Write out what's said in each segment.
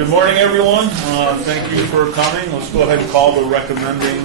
Good morning, everyone. Thank you for coming. Let's go ahead and call the recommending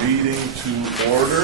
meeting to order.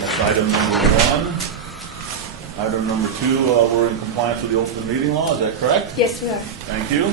That's item number 1. Item number 2, we're in compliance with the open meeting law. Is that correct? Yes, we are. Thank you.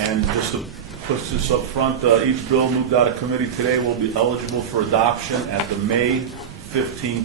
And just to put this up front, each bill moved out of committee today will be eligible for adoption at the May 15th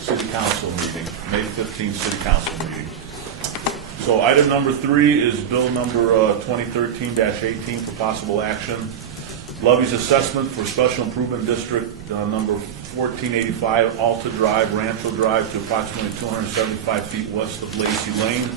City Council meeting. May 15th City Council meeting. So item number 3 is bill number 2013-18 for possible action. Levies assessment for Special Improvement District number 1485 Alta Drive, Rancho Drive to approximately 275 feet west of Lacey Lane.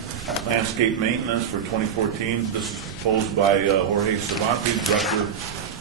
Landscape maintenance for 2014. This is proposed by Jorge Cervantes, Director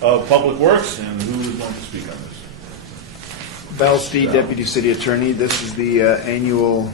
of Public Works. And who is going to speak on this? Val Steed, Deputy City Attorney. This is the annual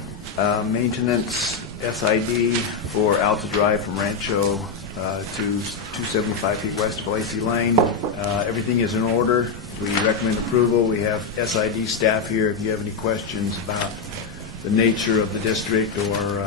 maintenance SID for Alta Drive from Rancho to 275 feet west of Lacey Lane. Everything is in order. We recommend approval. We have SID staff here if you have any questions about the nature of the district or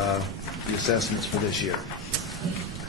the assessments for this year.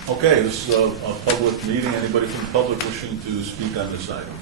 Okay, this is a public meeting. Anybody from the public wishing to speak on this item?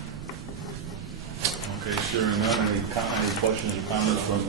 Okay, hearing none. Any questions or comments from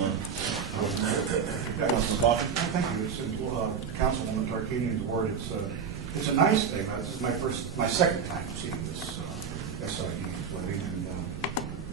Councilman Coffey? Thank you. It's Councilwoman Tarkanian's word. It's a nice thing. This is my second time seeing this SID flooding, and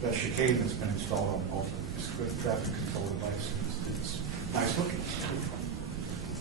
that chicane that's been installed on both of these good traffic control devices. It's nice looking.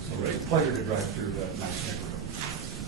So it's a pleasure to drive through that nice neighborhood.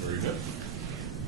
Very good.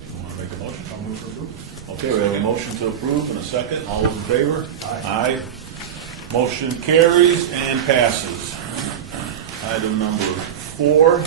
You want to make a motion? I'll move for approval. Okay, we have a motion to approve and a second. All those in favor? Aye. Motion carries and passes. Item number 4.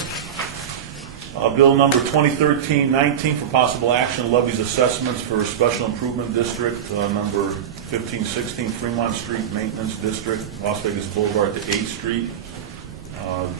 Bill number 2013-19 for possible action, levies assessments for Special Improvement District number 1516 Fremont Street Maintenance District, Las Vegas Boulevard to 8th Street.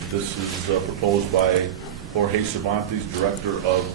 This is proposed by Jorge Cervantes, Director of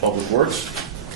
Public Works.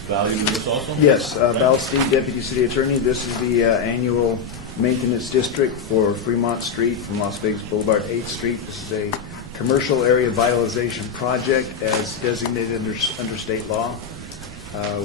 Value to this also? Yes, Val Steed, Deputy City Attorney. This is the annual maintenance district for Fremont Street from Las Vegas Boulevard to 8th Street. This is a commercial area vitalization project as designated under state law.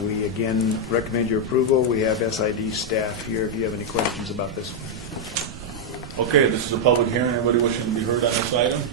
We again recommend your approval. We have SID staff here if you have any questions about this one. Okay, this is a public hearing. Anybody wishing to be heard on this item?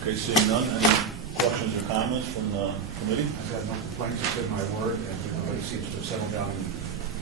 Okay, seeing none. Any questions or comments from the committee? I've had no complaints. It's been my word, and everybody seems to have settled down in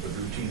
the routine,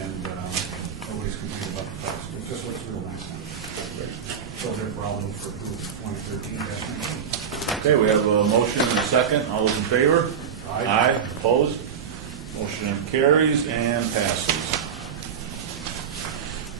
and nobody's complaining about the price. It just looks real nice now. So therefore, I'll move for approval 2013-19. Okay, we have a motion and a second. All those in favor? Aye. Opposed? Motion carries and passes.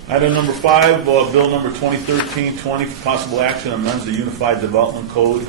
Item number 5, bill number 2013-20 for possible action amends the Unified Development Code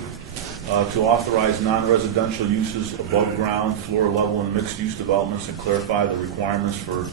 to authorize non-residential uses above ground, floor level, and mixed-use developments and clarify the requirements for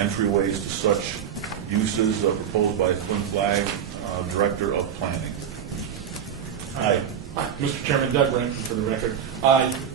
entryways to such uses proposed by Flynn Flagg, Director of Planning. Hi. Hi, Mr. Chairman, Doug Rankin for the record.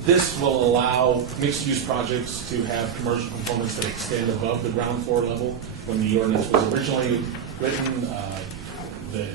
This will allow mixed-use projects to have commercial components that extend above the ground floor level. When the ordinance was originally written, the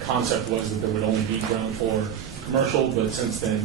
concept was that there would only be ground floor commercial, but since then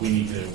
we need to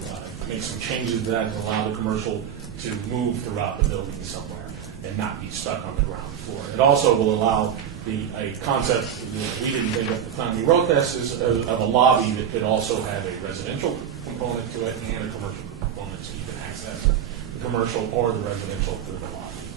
make some changes to that and allow the commercial to move throughout the building somewhere and not be stuck on the ground floor. It also will allow a concept that we didn't think of at the time we wrote this is of a lobby that could also have a residential component to it and a commercial component, so you can access the commercial or the residential through the lobby,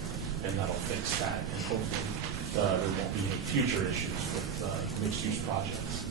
and that'll fix that. And hopefully there won't be any future issues with mixed-use projects.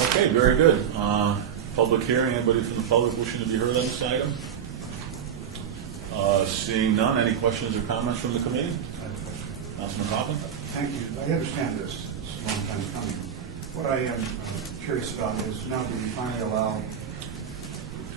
Okay, very good. Public hearing. Anybody from the public wishing to be heard on this item? Seeing none. Any questions or comments from the committee? I have a question. Councilman Hoffman? Thank you. I understand this. It's a long time coming. What I am curious about is now that we finally allow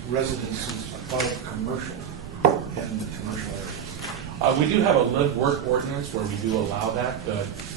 residences above commercial in the commercial areas. We do have a live-work ordinance where we do allow that.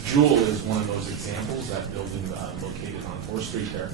Jewel is one of those examples, that building located on 4th Street there.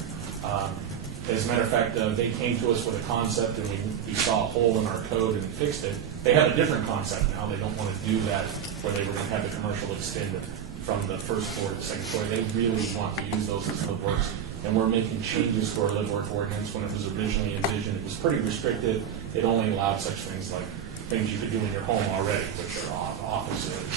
As a matter of fact, they came to us with a concept and we saw a hole in our code and fixed it. They have a different concept now. They don't want to do that where they were going to have the commercial extended from the first floor to the second floor. They really want to use those as live works and we're making changes to our live work ordinance. When it was originally envisioned, it was pretty restricted. It only allowed such things like things you could do in your home already, which are offices,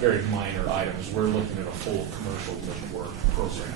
very minor items. We're looking at a full commercial live work program,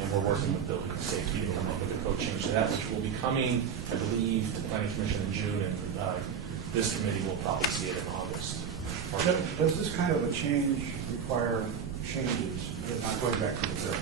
and we're working with building safety to come up with a code change to that, which will be coming, I believe, to the Planning Commission in June, and this committee will probably see it in August. Does this kind of a change require changes, not going back to the bill?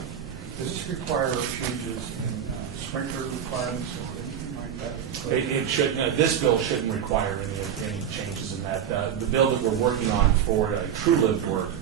Does this require changes in sprinkler requirements or anything like that? It should. This bill shouldn't require any changes in that. The bill that we're working on for true live work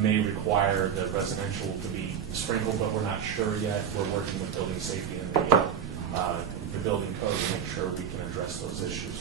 may require the residential to be sprinkled, but we're not sure yet. We're working with building safety and the building code to make sure we can address those issues.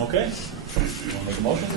Okay. You want to make a motion?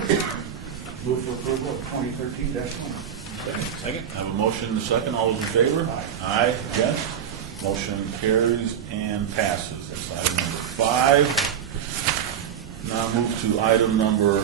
Move for approval of 2013-20. Okay, second. I have a motion and a second. All those in favor? Aye. Against? Motion carries and passes. That's item number 5. Now move to item number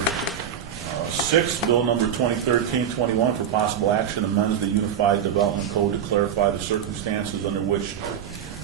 6, bill number 2013-21 for possible action, amends the Unified Development Code to clarify the circumstances under which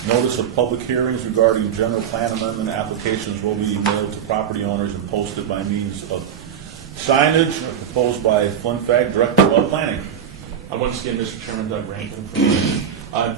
notice of public hearings regarding general plan amendment applications will be mailed to property owners and posted by means of signage proposed by Flynn Fagg, Director of Planning. Once again, Mr. Chairman, Doug Rankin.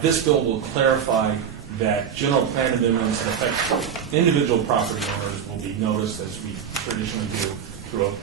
This bill will clarify that general plan amendments that affect individual property owners will be noticed as we traditionally do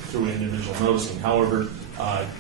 through individual noticing. However,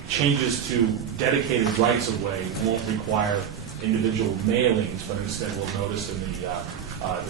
changes to dedicated rights of way won't require individual mailings, but instead will notice in the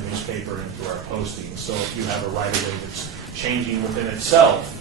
newspaper and through our postings. So if you have a right of way that's changing within itself,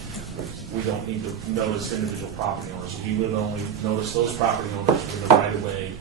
we don't need to notice individual property owners. We would only notice those property owners where the right of way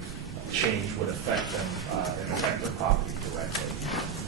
change would affect them and affect their property directly.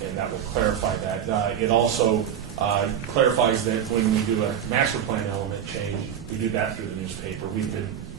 And that will clarify that. It also clarifies that when we do a master plan element change, we do that through the newspaper.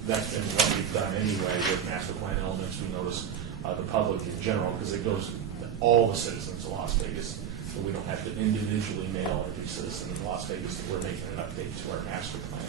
That's been what we've done anyway with master plan elements. We notice the public in general because it goes to all the citizens of Las Vegas. So we don't have to individually mail every citizen in Las Vegas that we're making an update to our master plan.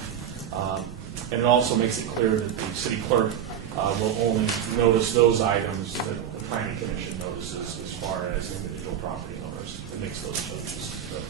And it also makes it clear that the city clerk will only notice those items that the planning commission notices as far as individual property owners. It makes those changes to the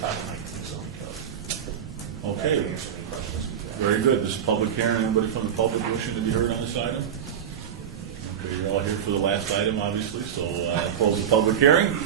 Title 19 zoning code. Okay. Answer any questions we have. Very good. This is public hearing. Anybody from the public wishing to be heard on this item? Okay, you're all here for the last item, obviously, so I'll close the public hearing.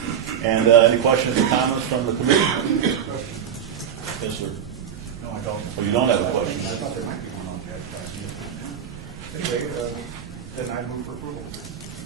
And any questions or comments from the committee? Yes, sir. No, I don't. Oh, you don't have a question? I thought there might be one on that. Anyway, then I move for approval.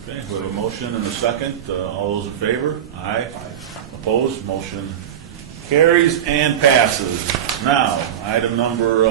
Okay, we have a motion and a second. All those in favor? Aye. Opposed? Motion carries and passes. Now, item number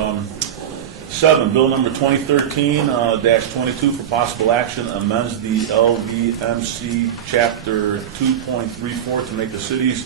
7, bill number 2013-22 for possible action, amends the LVMC Chapter 2.34 to make the city's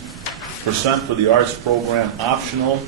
percent for the arts program optional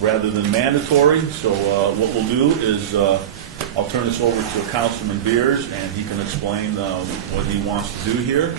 rather than mandatory. So what we'll do is I'll turn this over to Councilman Beers, and he can explain what he wants to do here.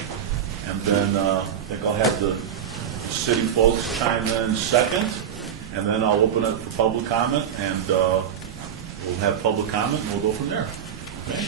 And then I think I'll have the city folks chime in second, and then I'll open it for public comment, and we'll have public comment, and we'll go from there. Okay?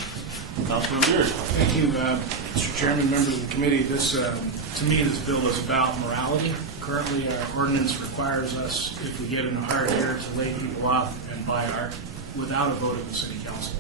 Councilman Beers. Thank you, Mr. Chairman, members of the committee. This, to me, this bill is about morality. Currently, our ordinance requires us, if we get in a hard air, to lay people off and buy art without a vote of the city council.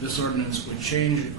This ordinance would change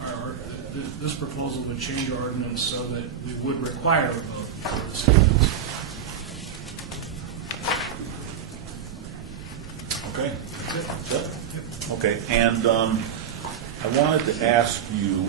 this proposal would change our ordinance so that we would require a vote for the city council. Okay. That's it? Okay, and I wanted to ask you,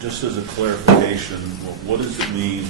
just as a clarification, what does it mean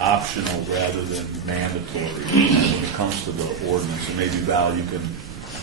optional rather than mandatory when it comes to the ordinance? And maybe Val, you can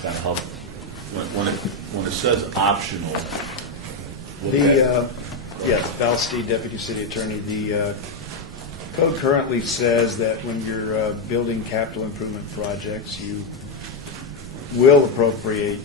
kind of help. When it says optional, Yes, Val Steed, Deputy City Attorney. The code currently says that when you're building capital improvement projects, you will appropriate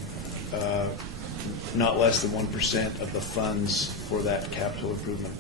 not less than 1% of the funds for that capital improvement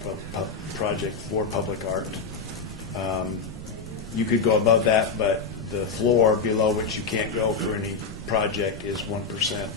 project for public art. You could go above that, but the floor below which you can't go for any project is 1%.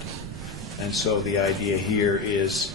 And so the idea here is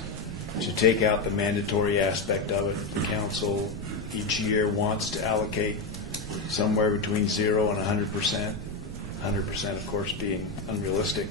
to take out the mandatory aspect of it. The council each year wants to allocate somewhere between 0 and 100%. 100%, of course, being unrealistic.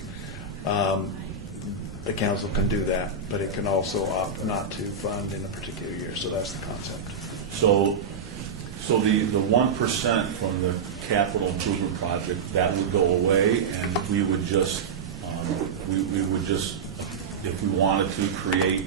The council can do that, but it can also opt not to fund in a particular year. So that's the concept. So the 1% from the capital improvement project, that would go away, and we would just, if we wanted to create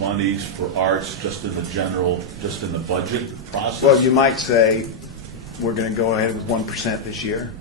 monies for arts just in the general, just in the budget process? Well, you might say, we're going to go ahead with 1% this year.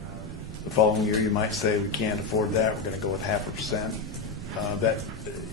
The following year, you might say, we can't afford that, we're going to go with 0.5%. That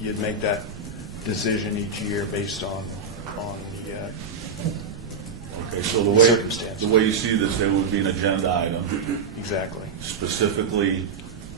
you'd make that decision each year based on the Okay, so the way, circumstances. the way you see this, there would be an agenda item Exactly. specifically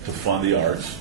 to fund the arts.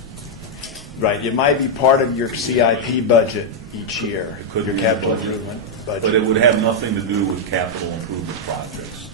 Right, it might be part of your CIP budget each year, It could your be in the capital budget. improvement But it budget. would have nothing to do with capital improvement projects.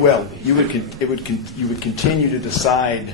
Well, you would continue to decide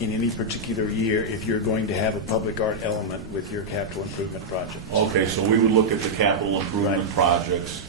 in any particular year if you're going to have a public art element with your capital improvement project. Okay, so we would look at the capital improvement Right. projects,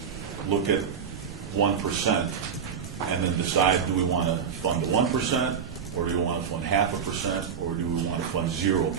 look at 1%, and then decide, do we want to fund the 1%, or do we want to fund 0.5%, or do we want to fund 0%?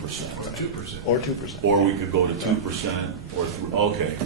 2%. Or 2%. Or we could go to 2%, or, okay.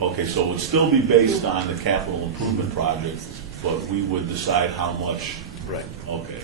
Okay, so it would still be based on the capital improvement project, but we would decide how much. Right. Okay.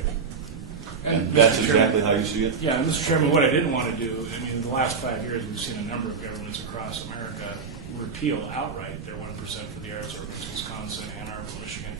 And And that's Mr. Chairman- exactly how you see it? Yeah, and Mr. Chairman, what I didn't want to do, I mean, in the last 5 years, we've seen a number of governments across America repeal outright their 1% for the arts, or Wisconsin, Ann Arbor, Michigan.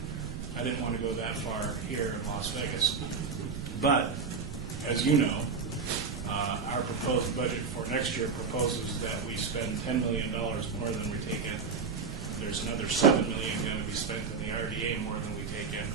I didn't want to go that far here in Las Vegas. But, as you know, our proposed budget for next year proposes that we spend $10 million more than we take in. There's another $7 million going to be spent in the RDA more than we take in.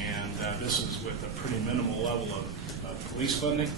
And this is with a pretty minimal level of police funding.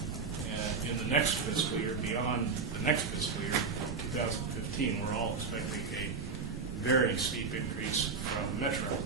And in the next fiscal year, beyond the next fiscal year, 2015, we're all expecting a very steep increase from Metro.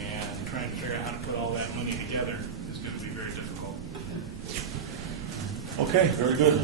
And trying to figure out how to put all that money together is going to be very difficult. Okay, very good.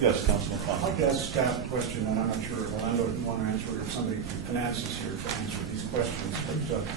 Yes, Councilman I'd Conlon. like to ask staff a question, and I'm not sure if Orlando would want to answer it, or if somebody from finance is here to answer these questions.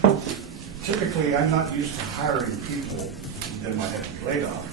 But typically, I'm not used to hiring people that might have to be laid off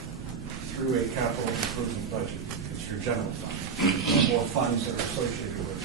through a capital improvement budget. It's your general fund, or funds that are associated with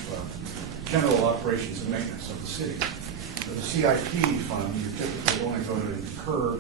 general operations and maintenance of the city. For the CIP fund, you typically only go to incur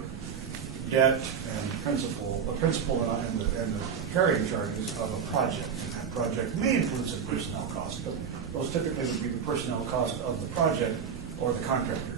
debt and principal and the carrying charges of a project. And that project may include some personnel costs, but those typically would be the personnel cost of the project or the contractor.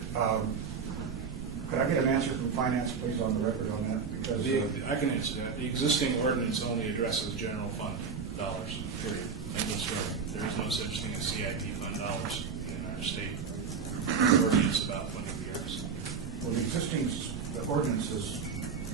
Could I get an answer from finance, please, on the record on that? Because I can answer that. The existing ordinance only addresses general fund dollars, period. End of story. There is no such thing as CIP fund dollars in our state ordinance about funding the arts. well, the existing ordinance is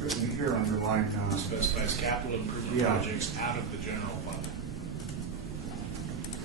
written here underlined. Specifies capital improvement Yeah. projects out of the general fund.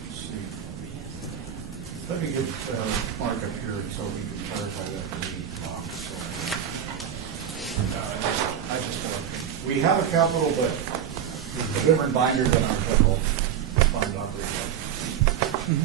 Let's see. Let me get Mark up here so we can clarify that to me. I just we have a capital, but it's a different binder than our general fund operating.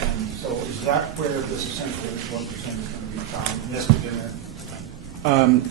And so is that where this essentially 1% is going to be found, nested in there?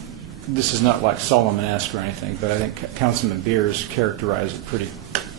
This is not like Solomon-esque or anything, but I think Councilman Beers characterized it pretty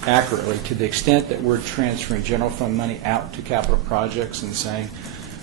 accurately. To the extent that we're transferring general fund money out to capital projects and saying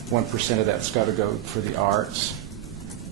1% of that's got to go for the arts,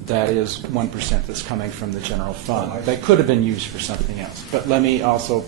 that is 1% that's coming from the general fund. That could have been used for something else. But let me also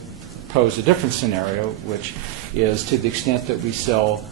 pose a different scenario, which is to the extent that we sell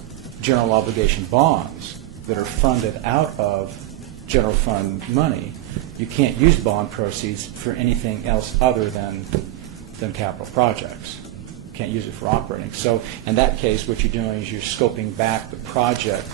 general obligation bonds that are funded out of general fund money, you can't use bond proceeds for anything else other than capital projects. You can't use it for operating. So in that case, what you're doing is you're scoping back the project.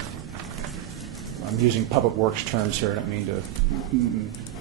I'm using public works terms here. I don't mean to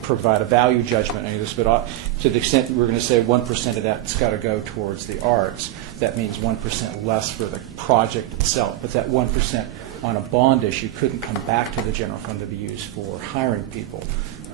provide a value judgment on any of this, but to the extent that we're going to say 1% of that's got to go towards the arts, that means 1% less for the project itself. But that 1% on a bond issue couldn't come back to the general fund to be used for hiring people.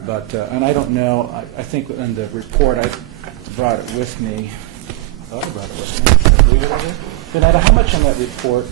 But and I don't know. I think in the report I brought it with me. thought about it, wasn't it? Did I leave it over there? Donetta, how much on that report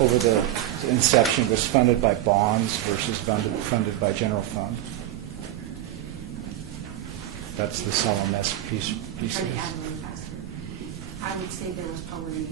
over the inception was funded by bonds versus funded by general fund? That's the Solomon piece For of the this. annual investment. I would say there was probably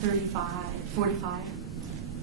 35, 45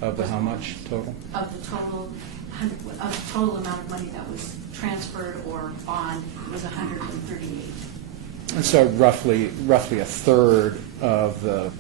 Of the how much total? of the total, of the total amount of money that was transferred or bond was 138. And so roughly a third of the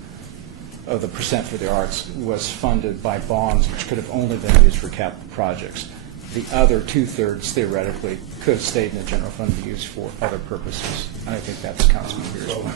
percent for the arts was funded by bonds, which could have only been used for capital projects. The other two-thirds theoretically could have stayed in the general fund to be used for other purposes. And I think that's Councilman Beer's So, point.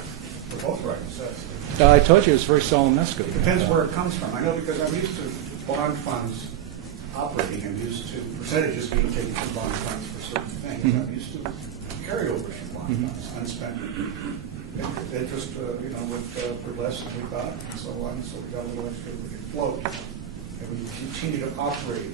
we're both right. I told you it was very Solomesco. It depends where it comes from. I know because I'm used to bond funds operating. I'm used to percentages being taken from bond funds for certain things. Mhm. I'm used to carryovers from bond Mhm. funds, unspent interest, with less than we thought, and so on. So we got a little extra we could float, and we continue to operate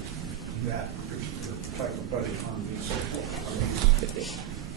that particular type of budget on these.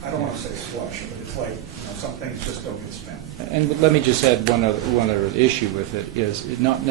I don't want to say slush, but it's like, some things just don't get spent. And let me just add one other issue with it, is it's not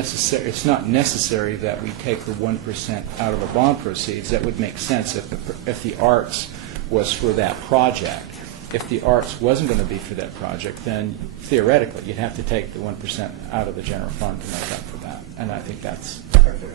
necessary that we take the 1% out of the bond proceeds. That would make sense if the arts was for that project. If the arts wasn't going to be for that project, then theoretically, you'd have to take the 1% out of the general fund to make up for that. And I think that's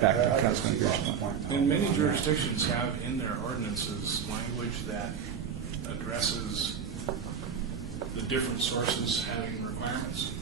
back to Councilman Beer's point. And many jurisdictions have in their ordinances language that addresses the different sources having requirements.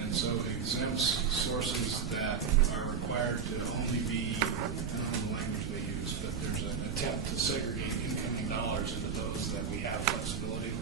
And so exempts sources that are required to only be, I don't know the language they use, but there's an attempt to segregate incoming dollars into those that we have flexibility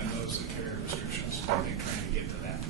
and those that carry restrictions. I think trying to get to that.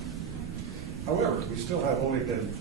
However, we still have only been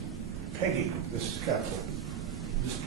pegging this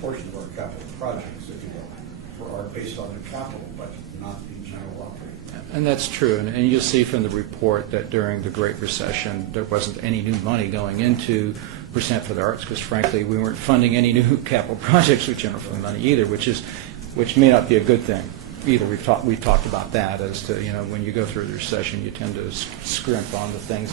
portion of our capital projects, if you will, based on the capital budget, not the general operating. And that's true. And you'll see from the report that during the Great Recession, there wasn't any new money going into percent for the arts, because frankly, we weren't funding any new capital projects with general fund money either, which may not be a good thing either. We've talked about that as to, when you go through the recession, you tend to scrimp on the things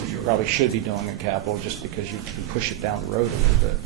that you probably should be doing in capital just because you can push it down the road a little bit.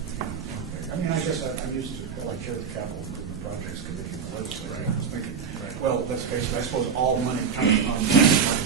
I mean, I guess I'm used to, I chair the capital improvement projects committee in the legislature. I was thinking, well, let's face it, I suppose all money comes from money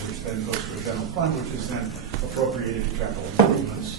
which then goes to a general fund, which is then appropriated to capital improvements.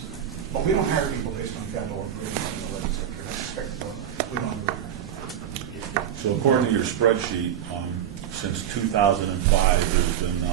But we don't hire people based on capital improvements in the legislature. I suspect we don't do it. So according to your spreadsheet, since 2005, there's been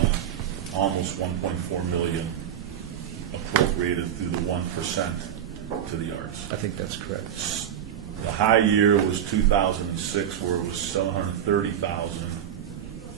almost 1.4 million appropriated through the 1% to the arts. I think that's correct. The high year was 2006, where it was 730,000.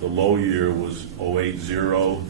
The low year was 080, 10-0,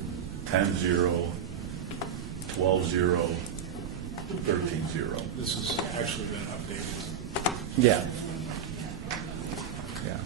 12-0, 13-0. This has actually been updated. Yeah. Yeah.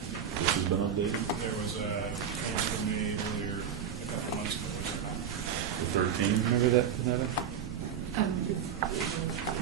This has been updated, There was a transfer made earlier, a couple of months ago, was it not? the 13. Remember that, Donetta?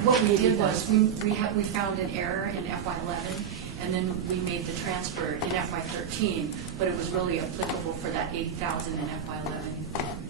What we did was, we found an error in FY11, and then we made the transfer in FY13, but it was really applicable for that 80,000 in FY11.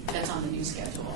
That's on the new schedule.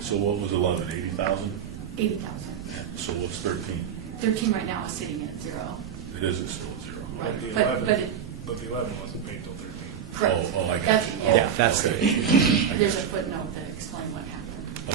So what was 11, 80,000? 80,000. So what's 13? 13 right now is sitting at 0. It is still 0. But the But 11, but the 11 wasn't paid till 13. Correct. Oh, I got That's- you. Yeah, that's the okay. issue. There's a footnote that explains what happened.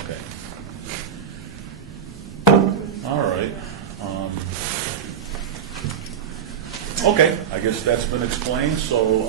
Okay. All right. Okay, I guess that's been explained, so,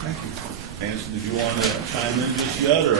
thank you. Nancy, did you want to chime in just yet, or?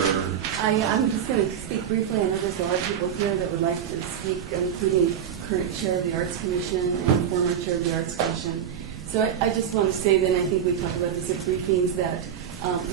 I'm just going to speak briefly. I know there's a lot of people here that would like to speak, including current chair of the Arts Commission and former chair of the Arts Commission. So I just want to say that, and I think we talked about this at briefings, that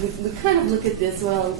we kind of look at this, well,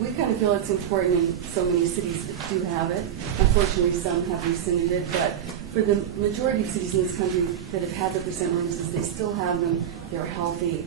we kind of feel it's important in so many cities that do have it. Unfortunately, some have rescinded it, but for the majority of cities in this country that have had the percent bonuses, they still have them. They're healthy.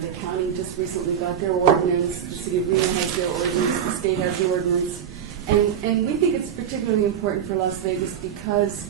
The county just recently got their ordinance. The city of Reno has their ordinance. The state has the ordinance. And we think it's particularly important for Las Vegas because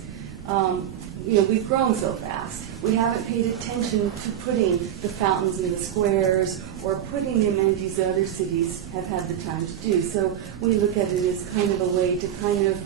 we've grown so fast. We haven't paid attention to putting the fountains in the squares or putting the amenities that other cities have had the time to do. So we look at it as kind of a way to kind of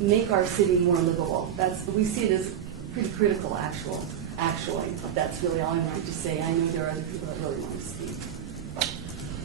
make our city more livable. We see it as pretty critical, actually. That's really all I wanted to say. I know there are other people that really want to speak.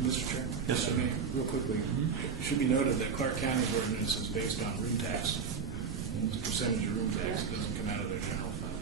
Mr. Chairman? Yes, sir. I mean, real quickly, it should be noted that Clark County's ordinance is based on room tax. And the percentage of room tax doesn't come out of their general fund.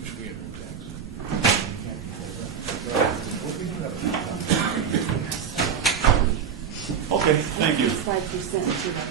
Which we get room tax. Okay, thank you. 5%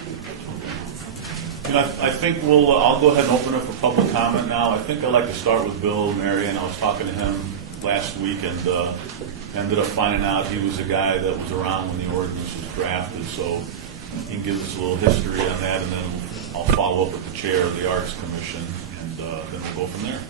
I think I'll go ahead and open up for public comment now. I think I'd like to start with Bill Marion. I was talking to him last week and ended up finding out he was a guy that was around when the ordinance was drafted, so he can give us a little history on that, and then I'll follow up with the chair of the Arts Commission, and then we'll go from there.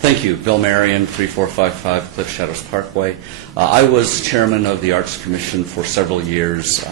Thank you. Bill Marion, 3455 Cliff Shadows Parkway. I was chairman of the Arts Commission for several years,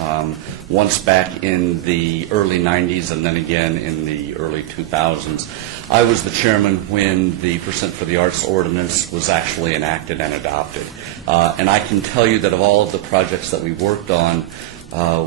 once back in the early 90s and then again in the early 2000s. I was the chairman when the Percent for the Arts ordinance was actually enacted and adopted. And I can tell you that of all of the projects that we worked on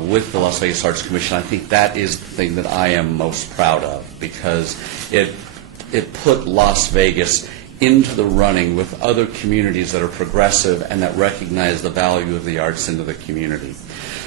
with the Las Vegas Arts Commission, I think that is the thing that I am most proud of, because it put Las Vegas into the running with other communities that are progressive and that recognize the value of the arts into the community.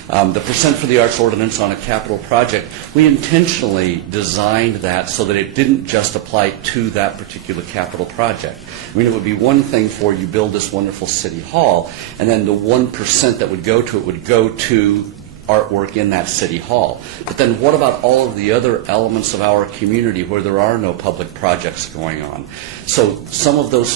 The Percent for the Arts ordinance on a capital project, we intentionally designed that so that it didn't just apply to that particular capital project. I mean, it would be one thing for you build this wonderful city hall, and then the 1% that would go to it would go to artwork in that city hall. But then what about all of the other elements of our community where there are no public projects going on? So some of those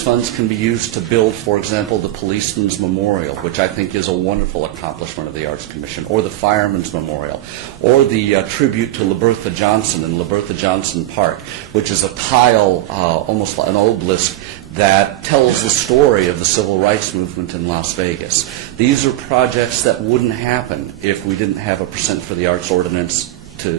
funds can be used to build, for example, the Policeman's Memorial, which I think is a wonderful accomplishment of the Arts Commission, or the Fireman's Memorial, or the tribute to LaBertha Johnson in LaBertha Johnson Park, which is a tile, almost like an obelisk, that tells the story of the civil rights movement in Las Vegas. These are projects that wouldn't happen if we didn't have a Percent for the Arts ordinance to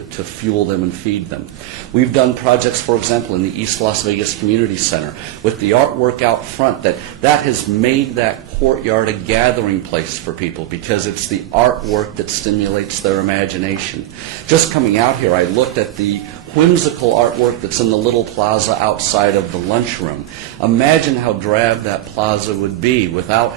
fuel them and feed them. We've done projects, for example, in the East Las Vegas Community Center with the artwork out front that has made that courtyard a gathering place for people, because it's the artwork that stimulates their imagination. Just coming out here, I looked at the whimsical artwork that's in the little plaza outside of the lunchroom. Imagine how drab that plaza would be without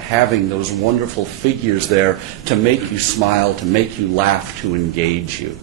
having those wonderful figures there to make you smile, to make you laugh, to engage you.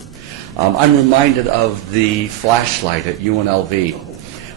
I'm reminded of the flashlight at UNLV.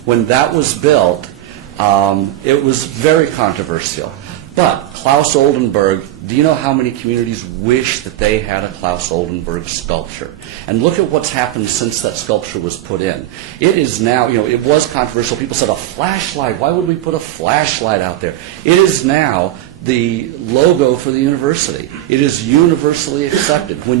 When that was built, it was very controversial. But Klaus Oldenburg, do you know how many communities wish that they had a Klaus Oldenburg sculpture? And look at what's happened since that sculpture was put in. It is now, it was controversial. People said, a flashlight, why would we put a flashlight out there? It is now the logo for the university. It is universally accepted. When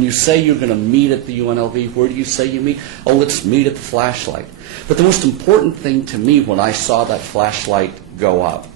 you say you're going to meet at the UNLV, where do you say you meet? Oh, let's meet at the flashlight. But the most important thing to me when I saw that flashlight go up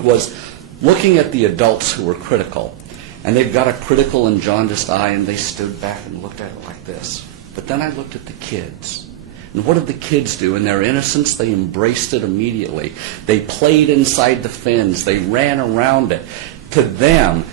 was looking at the adults who were critical. And they've got a critical and jaundiced eye, and they stood back and looked at it like this. But then I looked at the kids. And what did the kids do? In their innocence, they embraced it immediately. They played inside the fins. They ran around it. To them,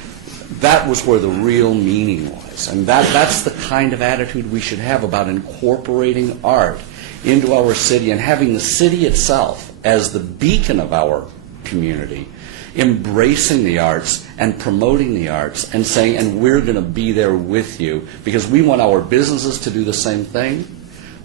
that was where the real meaning was. And that's the kind of attitude we should have about incorporating art into our city and having the city itself as the beacon of our community, embracing the arts and promoting the arts and saying, and we're going to be there with you, because we want our businesses to do the same thing.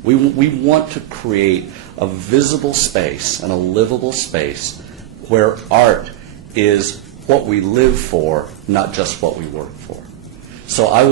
We want to create a visible space and a livable space where art is what we live for, not just what we work for. So I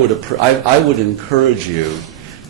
would encourage you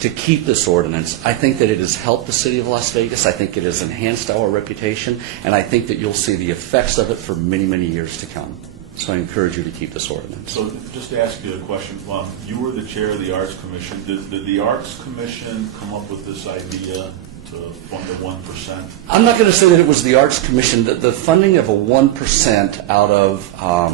to keep this ordinance. I think that it has helped the city of Las Vegas. I think it has enhanced our reputation, and I think that you'll see the effects of it for many, many years to come. So I encourage you to keep this ordinance. So just to ask you a question, you were the chair of the Arts Commission. Did the Arts Commission come up with this idea to fund the 1%? I'm not going to say that it was the Arts Commission. The funding of a 1% out of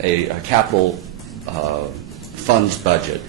a capital funds budget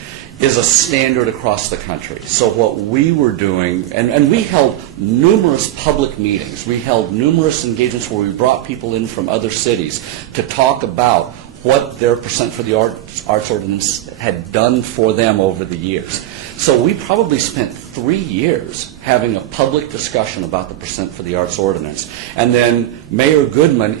is a standard across the country. So what we were doing, and we held numerous public meetings, we held numerous engagements where we brought people in from other cities to talk about what their percent for the arts ordinance had done for them over the years. So we probably spent 3 years having a public discussion about the percent for the arts ordinance. And then Mayor Goodman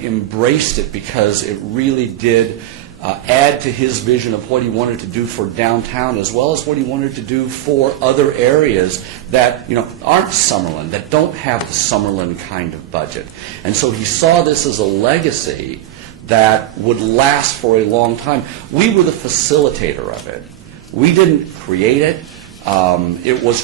embraced it because it really did add to his vision of what he wanted to do for downtown, as well as what he wanted to do for other areas that aren't Summerlin, that don't have the Summerlin kind of budget. And so he saw this as a legacy that would last for a long time. We were the facilitator of it. We didn't create it. It was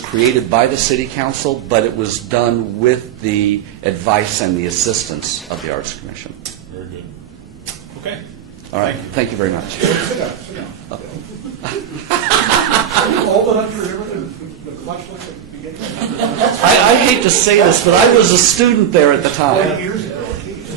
created by the City Council, but it was done with the advice and the assistance of the Arts Commission. Very good. Okay. All right. Thank you very much. Sit down, sit down. Are you old enough to remember the flashlight at the beginning? I hate to say this, but I was a student there at the 20 time. years ago.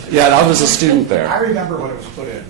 Yeah, I was a student I there. remember when it was put in.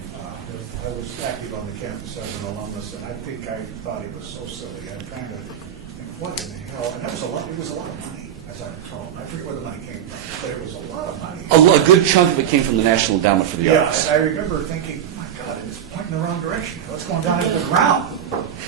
I was active on the campus as an alumnus, and I think I thought it was so silly. I'm trying to think, what in the hell? And that was a lot. It was a lot of money, as I recall. I forget where the money came from, but it was a lot of money. A good chunk of it came from the National Endowment for the Yeah, Arts. and I remember thinking, oh my God, it's pointing in the wrong direction. It's going down into the ground.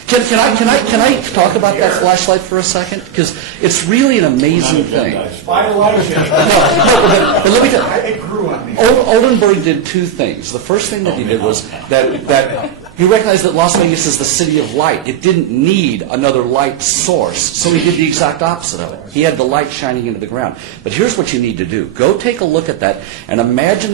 Can I talk about that flashlight for a second? Because it's really an amazing thing. By Elijah. But let me tell you. It grew on me. Oldenburg did two things. The first thing that he did was that he recognized that Las Vegas is the city of light. It didn't need another light source, so he did the exact opposite of it. He had the light shining into the ground. But here's what you need to do. Go take a look at that and imagine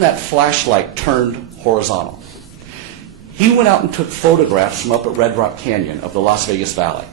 that flashlight turned horizontal. He went out and took photographs from up at Red Rock Canyon of the Las Vegas Valley.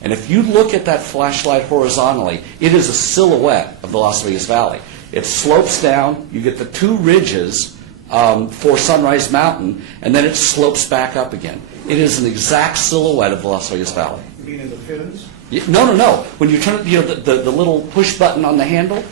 And if you look at that flashlight horizontally, it is a silhouette of the Las Vegas Valley. It slopes down, you get the two ridges for Sunrise Mountain, and then it slopes back up again. It is an exact silhouette of the Las Vegas Valley. You mean in the Pittons? No. When you turn it, the little push button on the handle,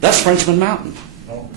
that's Frenchman Mountain. No.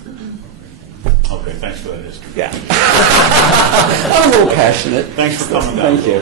Okay, thanks for that history. Yeah. I'm a little passionate. Thanks for coming down. Thank you.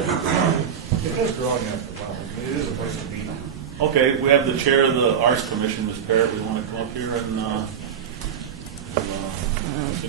It is growing after a while. It is a place to be. Okay, we have the chair of the Arts Commission, Ms. Parrott. We want to come up here and...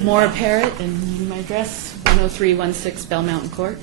Maura Parrott, and my address, 10316 Bell Mountain Court,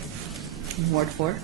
Ward 4.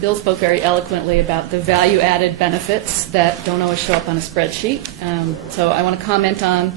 Bill spoke very eloquently about the value-added benefits that don't always show up on a spreadsheet. So I want to comment on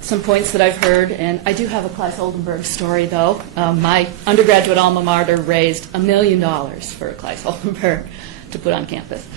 some points that I've heard, and I do have a Claes Oldenburg story, though. My undergraduate alma mater raised $1 million for Claes Oldenburg to put on campus.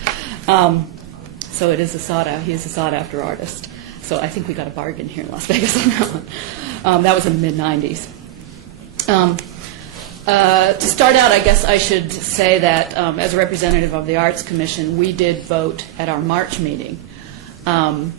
So it is he is a sought-after artist. So I think we got a bargain here in Las Vegas on that one. That was in the mid-'90s. To start out, I guess I should say that as a representative of the Arts Commission, we did vote at our March meeting to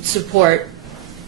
support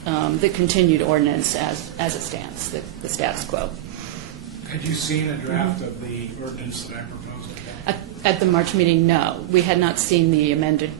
the continued ordinance as it stands, the status quo. Had you seen a draft of the ordinance that I proposed? At the March meeting, no. We had not seen the amended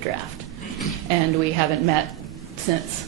draft, and we haven't met since.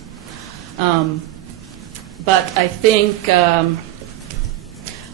But I think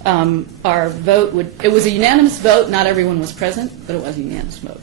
our vote it was a unanimous vote. Not everyone was present, but it was a unanimous vote.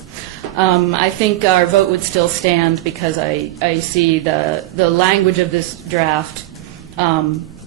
I think our vote would still stand because I see the language of this draft.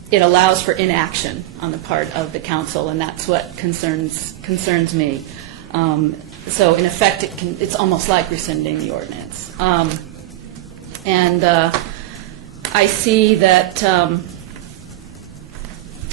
It allows for inaction on the part of the council, and that's what concerns me. So in effect, it's almost like rescinding the ordinance. And I see that.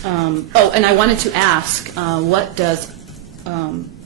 And I wanted to ask, what does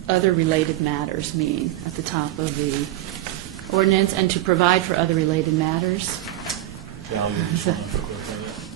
other related matters mean at the top of the ordinance, and to provide for other related matters?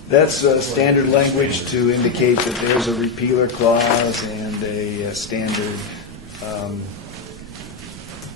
That's standard language to indicate that there's a repealer clause and a standard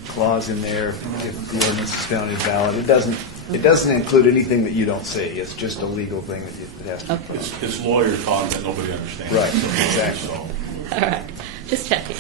clause in there if the ordinance is found invalid. It doesn't include anything that you don't say. It's just a legal thing that has to be. Okay. It's lawyer talk that nobody understands. Right, exactly. So, All right, just checking.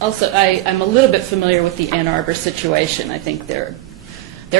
Also, I'm a little bit familiar with the Ann Arbor situation. I think their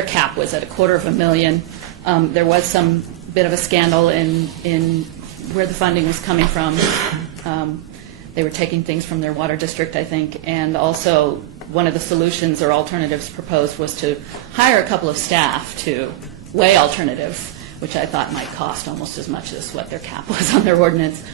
cap was at $250,000. There was some bit of a scandal in where the funding was coming from. They were taking things from their water district, I think, and also one of the solutions or alternatives proposed was to hire a couple of staff to weigh alternatives, which I thought might cost almost as much as what their cap was on their ordinance.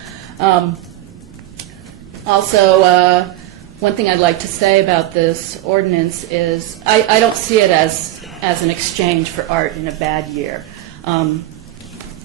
Also, one thing I'd like to say about this ordinance is I don't see it as an exchange for art in a bad year. I'm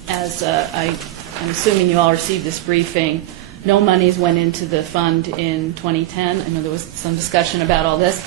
assuming you all received this briefing, no monies went into the fund in 2010. I know there was some discussion about all this.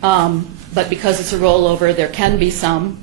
But because it's a rollover, there can be some.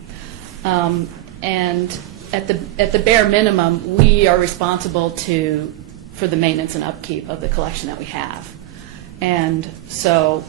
And at the bare minimum, we are responsible for the maintenance and upkeep of the collection that we have. And so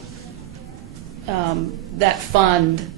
that fund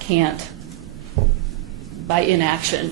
can't, by inaction,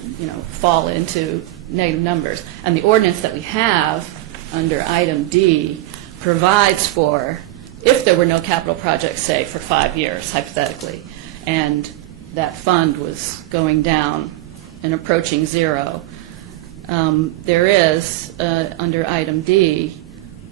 fall into negative numbers. And the ordinance that we have under item D provides for, if there were no capital projects, say, for 5 years, hypothetically, and that fund was going down and approaching zero, there is, under item D,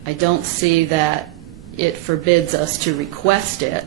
I don't see that it forbids us to request it,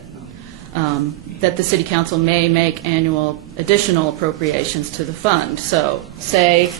that the City Council may make annual additional appropriations to the fund. So, say,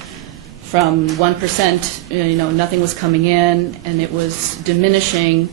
from 1%, nothing was coming in, and it was diminishing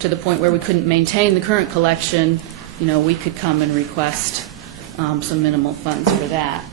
to the point where we couldn't maintain the current collection, we could come and request some minimal funds for that.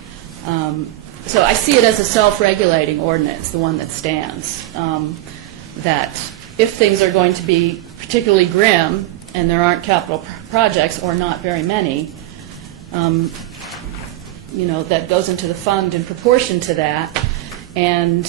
So I see it as a self-regulating ordinance, the one that stands, that if things are going to be particularly grim and there aren't capital projects, or not very many, that goes into the fund in proportion to that. And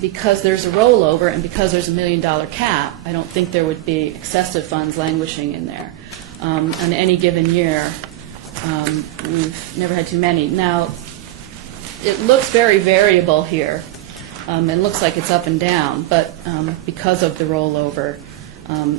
because there's a rollover and because there's $1 million cap, I don't think there would be excessive funds languishing in there. On any given year, we've never had too many. Now, it looks very variable here, and looks like it's up and down, but because of the rollover,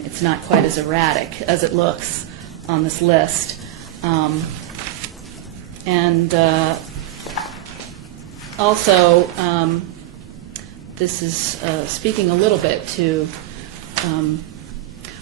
it's not quite as erratic as it looks on this list. Also, this is speaking a little bit to,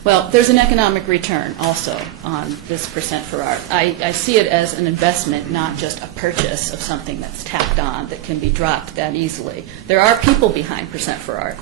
there's an economic return also on this percent for art. I see it as an investment, not just a purchase of something that's tacked on that can be dropped that easily. There are people behind percent for art.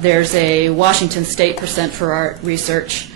There's a Washington State percent for art research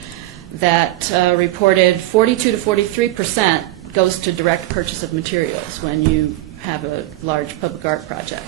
that reported 42 to 43% goes to direct purchase of materials when you have a large public art project.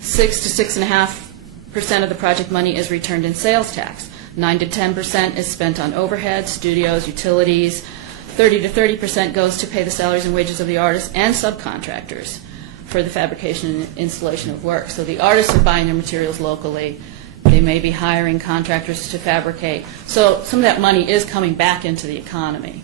6 to 6.5% of the project money is returned in sales tax. 9 to 10% is spent on overhead, studios, utilities. 30 to 30% goes to pay the salaries and wages of the artists and subcontractors for the fabrication and installation of work. So the artists are buying their materials locally. They may be hiring contractors to fabricate. So some of that money is coming back into the economy.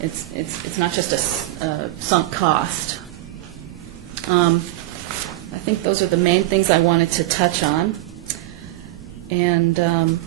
It's not just a sunk cost. I think those are the main things I wanted to touch on. And I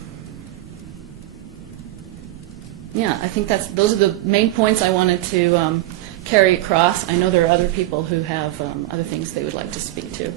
think those are the main points I wanted to carry across. I know there are other people who have other things they would like to speak to.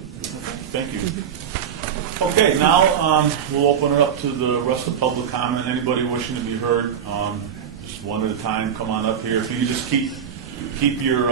Thank you. Okay, now we'll open it up to the rest of the public comment. Anybody wishing to be heard, just one at a time, come on up here. If you could just keep your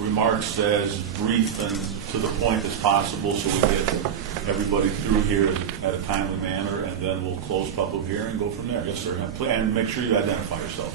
remarks as brief and to the point as possible so we get everybody through here at a timely manner, and then we'll close public hearing and go from there. Yes, sir. And make sure you identify yourself.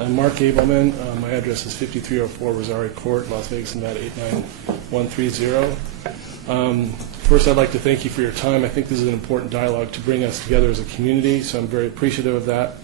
I'm Mark Abelman. My address is 5304 Rosario Court, Las Vegas, Nevada 89130. First, I'd like to thank you for your time. I think this is an important dialogue to bring us together as a community, so I'm very appreciative of that.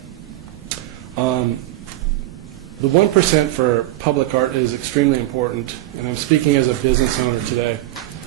The 1% for public art is extremely important, and I'm speaking as a business owner today.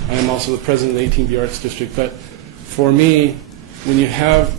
I am also the president of the AT&T Arts District, but for me, when you have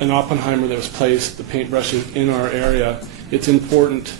an Oppenheimer that was placed, the paintbrushes in our area, it's important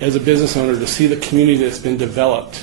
as a business owner to see the community that's been developed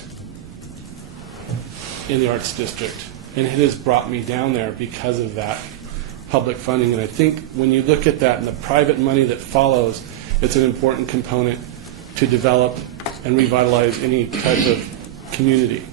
in the Arts District, and it has brought me down there because of that public funding. And I think when you look at that and the private money that follows, it's an important component to develop and revitalize any type of community.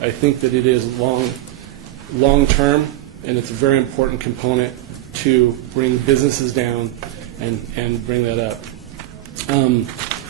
I think that it is long-term, and it's a very important component to bring businesses down and bring that up.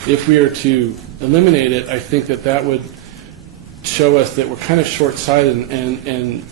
If we are to eliminate it, I think that that would show us that we're kind of short-sighted, and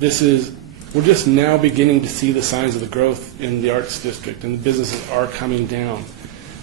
we're just now beginning to see the signs of the growth in the arts district, and the businesses are coming down.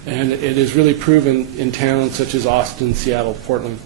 And it is really proven in towns such as Austin, Seattle, Portland,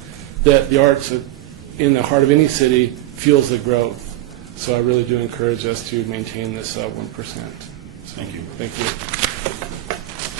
that the arts in the heart of any city fuels the growth. So I really do encourage us to maintain this 1%. Thank you. Thank you.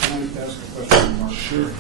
Can I ask a question, Mark? Sure.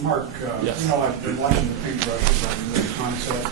Mark, Yes. you know, I've been watching the paintbrushes, I've been the concept,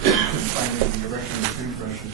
finding the direction of the paintbrushes.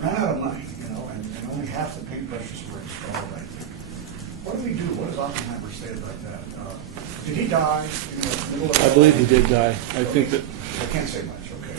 Ran out of money, you know, and only half the paintbrushes were installed, I think. What do we do? What does Oppenheimer say about that? Did he die in the middle of? I believe he did die. I think that I can't say much, okay.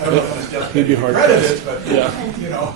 I don't know if it's just He'd be hard credited, pressed. but, Yeah. you know,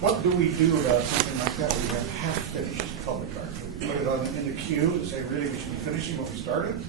what do we do about something like that? We have half-finished public art. Do we put it in the queue and say, really, we should be finishing what we started?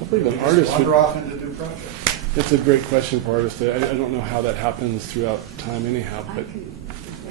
I believe an We artist just would. wander off into new projects. That's a great question for artists. I don't know how that happens throughout time anyhow, I but can-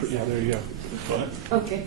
yeah, there you go. Go ahead. Okay.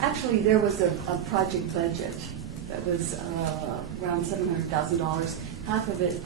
Actually, there was a project budget that was around $700,000. Half of it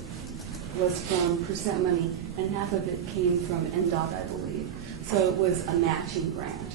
was from percent money, and half of it came from NDOT, I believe. So it was a matching grant.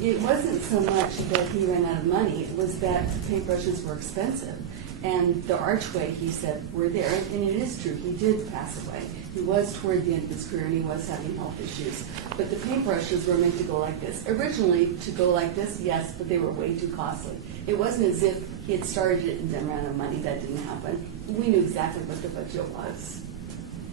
It wasn't so much that he ran out of money, it was that the paintbrushes were expensive. And the archway, he said, were there, and it is true, he did pass away. He was toward the end of his career, and he was having health issues. But the paintbrushes were meant to go like this. Originally, to go like this, yes, but they were way too costly. It wasn't as if he had started it and then ran out of money. That didn't happen. We knew exactly what the budget was.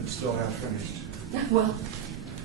It's still half-finished. Well,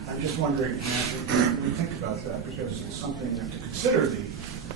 I'm just wondering, Nancy, when we think about that, because it's something that to consider the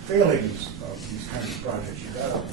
failings of these kinds of projects. You got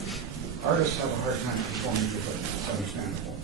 artists have a hard time conforming to the budget, it's understandable.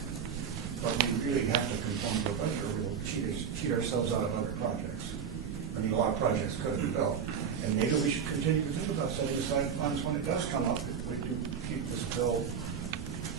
But we really have to conform to the budget or we'll cheat ourselves out of other projects. I mean, a lot of projects could have been built. And maybe we should continue to think about setting aside funds when it does come up. If we do keep this bill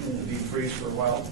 in the deep freeze for a while,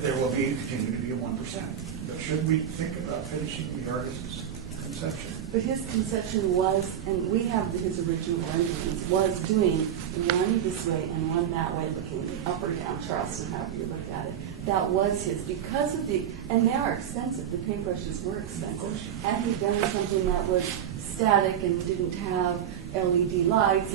there will continue to be a 1%. But should we think about finishing the artist's conception? but his conception was, and we have his original renderings, was doing one this way and one that way, looking up or down, Charleston, however you look at it. That was his, because of and they are expensive, the paintbrushes were expensive. Had he done something that was static and didn't have LED lights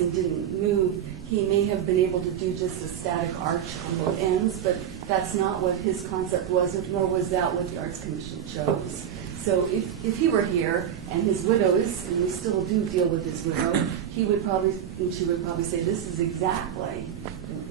and didn't move, he may have been able to do just a static arch on both ends, but that's not what his concept was, nor was that what the Arts Commission chose. So if he were here, and his widow is, and we still do deal with his widow, he would probably, and she would probably say, this is exactly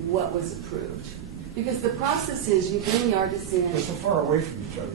what was approved. Because the process is, you bring the artists in. We're so far away from each other,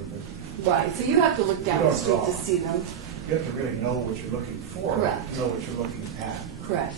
but Right, so you have to look down the street to see them. you have to really know what you're looking for. Correct. Know what you're looking at. Correct.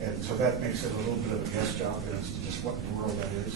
And so that makes it a little bit of a guess job as to just what in the world that is.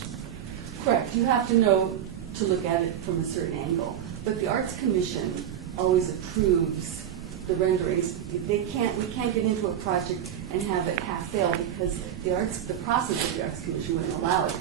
Correct. You have to know to look at it from a certain angle. But the Arts Commission always approves the renderings. We can't get into a project and have it half-fail because the process of the Arts Commission wouldn't allow it.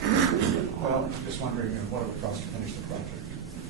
Well, I'm just wondering, what it would cost to finish the project.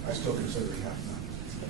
I still consider it half done.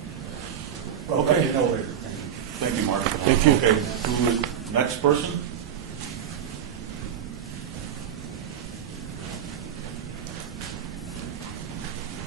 Well, let Okay. me know later. Thank you. Thank you, Mark. Thank you. Okay, who is, next person?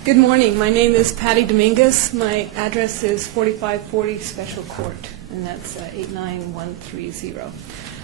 Good morning. My name is Patty Dominguez. My address is 4540 Special Court, and that's 89130.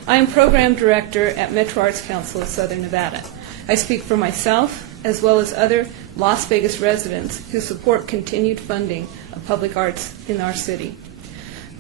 I am Program Director at Metro Arts Council of Southern Nevada. I speak for myself as well as other Las Vegas residents who support continued funding of public arts in our city.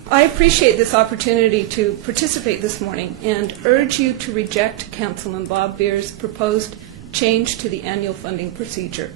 I appreciate this opportunity to participate this morning and urge you to reject Councilman Bob Beer's proposed change to the annual funding procedure,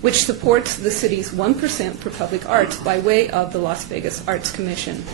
which supports the city's 1% for public arts by way of the Las Vegas Arts Commission.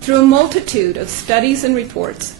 Through a multitude of studies and reports,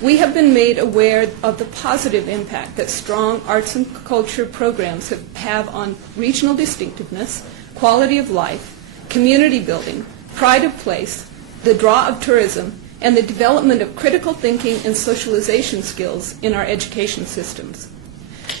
we have been made aware of the positive impact that strong arts and culture programs have on regional distinctiveness, quality of life, community building, pride of place, the draw of tourism, and the development of critical thinking and socialization skills in our education systems.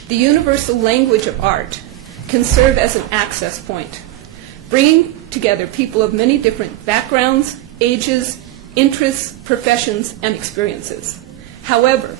The universal language of art can serve as an access point, bringing together people of many different backgrounds, ages, interests, professions, and experiences. However,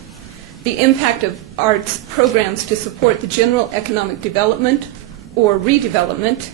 the impact of arts programs to support the general economic development or redevelopment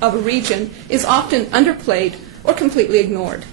of a region is often underplayed or completely ignored.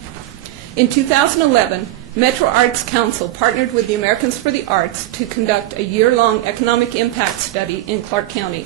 In 2011, Metro Arts Council partnered with the Americans for the Arts to conduct a year-long economic impact study in Clark County.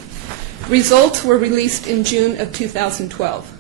Results were released in June of 2012.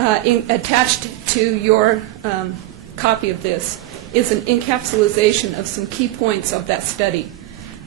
Attached to your copy of this is an encapsulation of some key points of that study,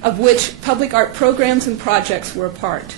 of which public art programs and projects were a part.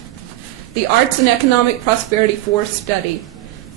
The Arts and Economic Prosperity Force study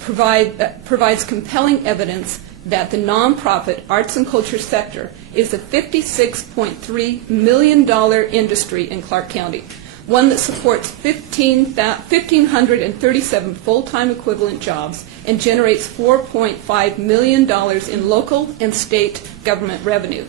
provides compelling evidence that the nonprofit arts and culture sector is a $56.3 million industry in Clark County, one that supports 1,537 full-time equivalent jobs and generates $4.5 million in local and state government revenue.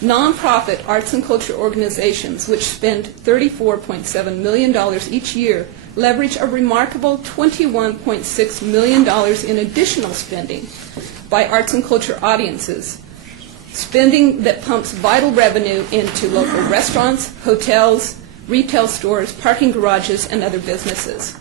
Nonprofit arts and culture organizations, which spend $34.7 million each year, leverage a remarkable $21.6 million in additional spending by arts and culture audiences, spending that pumps vital revenue into local restaurants, hotels, retail stores, parking garages, and other businesses.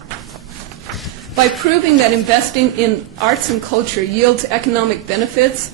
By proving that investing in arts and culture yields economic benefits,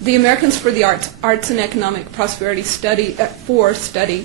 the Americans for the Arts and Economic Prosperity study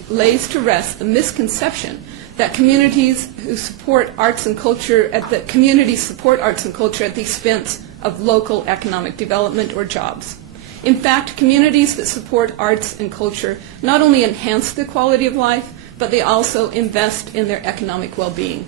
lays to rest the misconception that communities support arts and culture at the expense of local economic development or jobs. In fact, communities that support arts and culture not only enhance the quality of life, but they also invest in their economic well-being.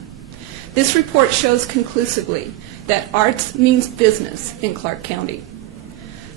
This report shows conclusively that arts means business in Clark County.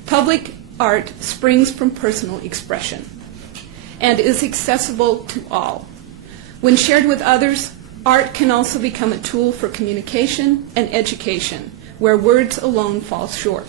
Public art springs from personal expression and is accessible to all. When shared with others, art can also become a tool for communication and education, where words alone fall short.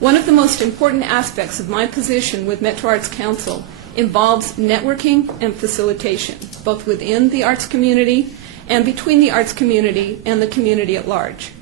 One of the most important aspects of my position with Metro Arts Council involves networking and facilitation, both within the arts community and between the arts community and the community at large.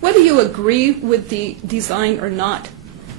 Whether you agree with the design or not,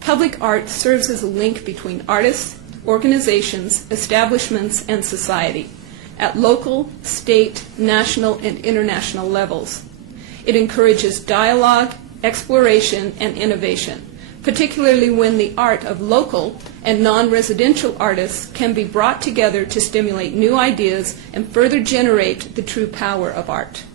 public art serves as a link between artists, organizations, establishments, and society at local, state, national, and international levels. It encourages dialogue, exploration, and innovation, particularly when the art of local and non-residential artists can be brought together to stimulate new ideas and further generate the true power of art.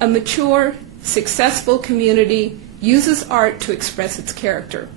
A mature, successful community uses art to express its character.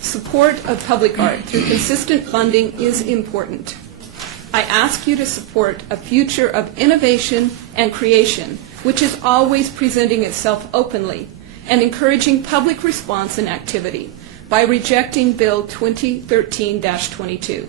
Support of public art through consistent funding is important. I ask you to support a future of innovation and creation, which is always presenting itself openly and encouraging public response and activity by rejecting Bill 2013-22.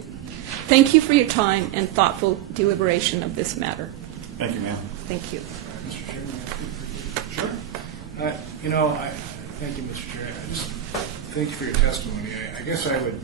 Thank you for your time and thoughtful deliberation of this matter. Thank you, ma'am. Thank you. Mr. Chairman, Sure. Thank you, Mr. Chair. I just thank you for your testimony. I guess I would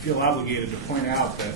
feel obligated to point out that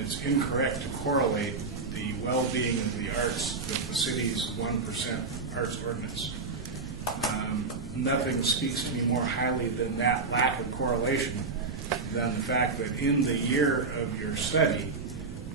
it's incorrect to correlate the well-being of the arts with the city's 1% arts ordinance. Nothing speaks to me more highly than that lack of correlation than the fact that in the year of your study,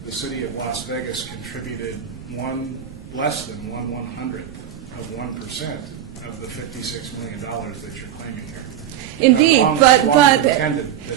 the city of Las Vegas contributed less than 1/100th of 1% of the $56 million that you're claiming here. Indeed, but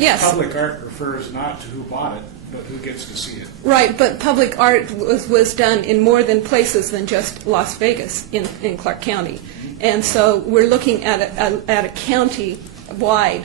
yes. Public art refers not to who bought it, but who gets to see it. Right, but public art was done in more than places than just Las Vegas in Clark County. And so we're looking at a county-wide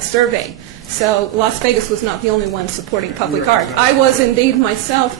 survey. So Las Vegas was not the only one supporting public art. I was indeed myself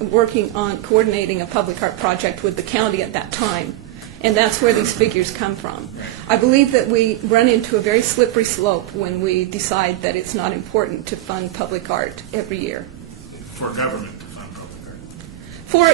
working on coordinating a public art project with the county at that time. And that's where these figures come from. I believe that we run into a very slippery slope when we decide that it's not important to fund public art every year. For government to fund public art.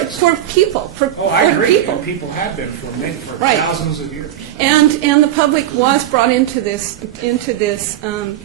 For people, I agree. people. People have been for Right. thousands of years. And the public was brought into this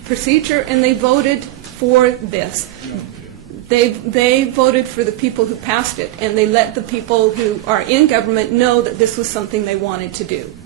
procedure, and they voted for this. They voted for the people who passed it, and they let the people who are in government know that this was something they wanted to do.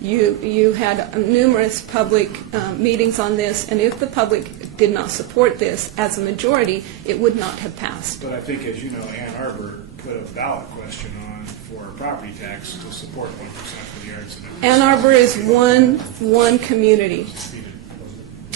You had numerous public meetings on this, and if the public did not support this as a majority, it would not have passed. But I think, as you know, Ann Arbor put a ballot question on for property tax to support 1% for the arts. Ann Arbor is one community.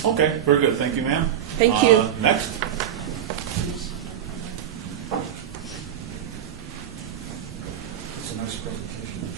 Okay, very good. Thank you, ma'am. Thank you. Next. It's a nice presentation.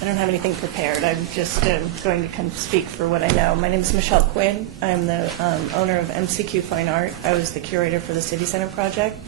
I don't have anything prepared. I'm just going to come speak for what I know. My name is Michelle Quinn. I'm the owner of MCQ Fine Art. I was the curator for the City Center project,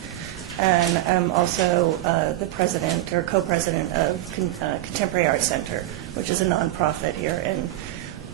and I'm also the president or co-president of Contemporary Art Center, which is a nonprofit here in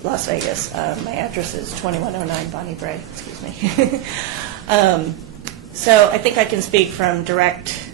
Las Vegas. My address is 2109 Bonnie Bray. Excuse me. So I think I can speak from direct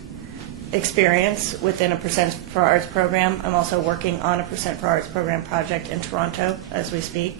experience within a Percent for Arts program. I'm also working on a Percent for Arts program project in Toronto as we speak.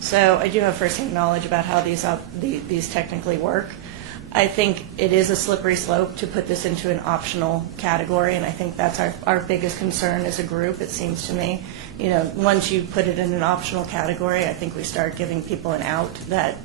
So I do have firsthand knowledge about how these technically work. I think it is a slippery slope to put this into an optional category, and I think that's our biggest concern as a group, it seems to me. You know, once you put it in an optional category, I think we start giving people an out that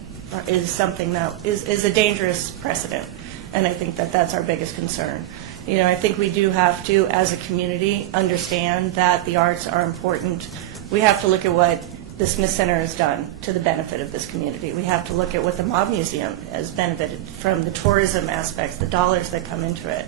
is something that is a dangerous precedent, and I think that that's our biggest concern. You know, I think we do have to, as a community, understand that the arts are important. We have to look at what the Smith Center has done to the benefit of this community. We have to look at what the Mob Museum has benefited from, the tourism aspects, the dollars that come into it.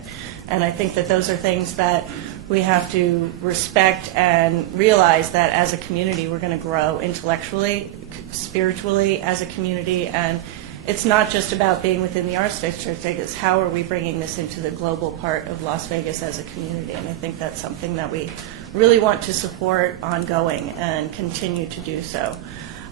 And I think that those are things that we have to respect and realize that as a community we're going to grow intellectually, spiritually as a community, and it's not just about being within the arts district, it's how are we bringing this into the global part of Las Vegas as a community, and I think that's something that we really want to support ongoing and continue to do so.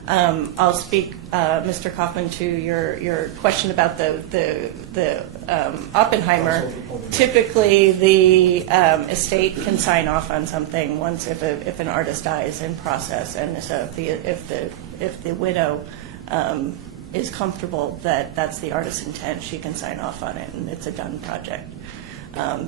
I'll speak, Mr. Kaufman, to your question about the Oppenheimer. Typically, the estate can sign off on something once if an artist dies in process, and so if the widow is comfortable that that's the artist's intent, she can sign off on it, and it's a done project.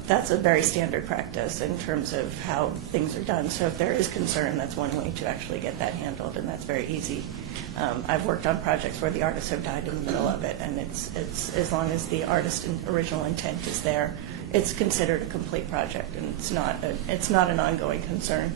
That's a very standard practice in terms of how things are done. So if there is concern, that's one way to actually get that handled, and that's very easy. I've worked on projects where the artists have died in the middle of it, and it's as long as the artist's original intent is there, it's considered a complete project, and it's not an ongoing concern.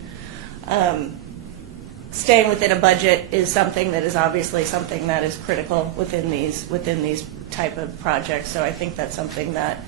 Staying within a budget is something that is obviously something that is critical within these type of projects. So I think that's something that,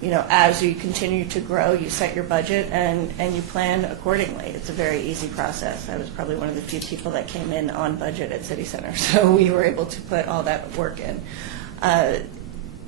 you know, as you continue to grow, you set your budget and you plan accordingly. It's a very easy process. I was probably one of the few people that came in on budget at City Center, so we were able to put all that work in.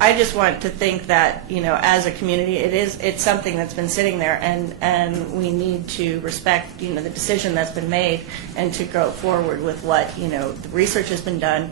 I just want to think that, you know, as a community, it's something that's been sitting there, and we need to respect, you know, the decision that's been made and to go forward with what, you know, the research has been done.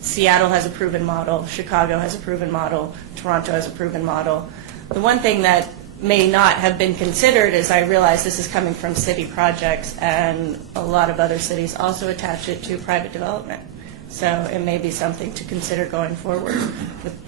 Seattle has a proven model, Chicago has a proven model, Toronto has a proven model. The one thing that may not have been considered is, I realize this is coming from city projects, and a lot of other cities also attach it to private development. So it may be something to consider going forward.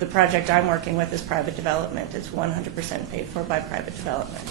The project I'm working with is private development. It's 100% paid for by private development.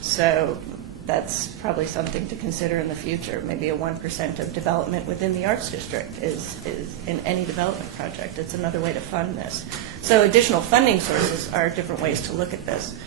So that's probably something to consider in the future. Maybe a 1% of development within the arts district is in any development project. It's another way to fund this. So additional funding sources are different ways to look at this.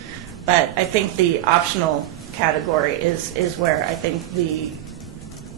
But I think the optional category is where I think the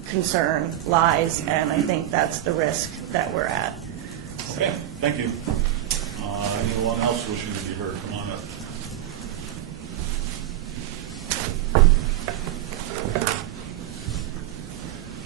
concern lies, and I think that's the risk that we're at. Okay, thank you. Anyone else wishing to be heard? Come on up.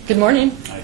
Good morning. Hi.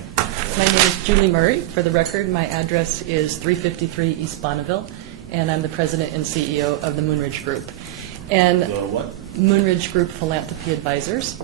My name is Julie Murray. For the record, my address is 353 East Bonneville, and I'm the president and CEO of the Moonridge Group. And The what? Moonridge Group Philanthropy Advisors.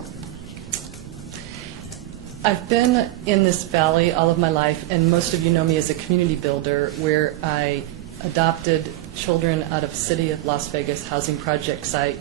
I've been in this valley all of my life, and most of you know me as a community builder, where I adopted children out of City of Las Vegas housing project site,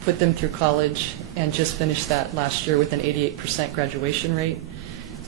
put them through college, and just finished that last year with an 88% graduation rate.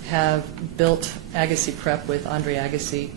Have built Agassi Prep with Andre Agassi,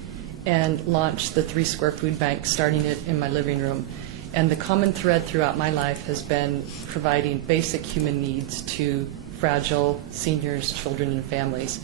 and launched the 3 Square Food Bank, starting it in my living room. And the common thread throughout my life has been providing basic human needs to fragile seniors, children, and families.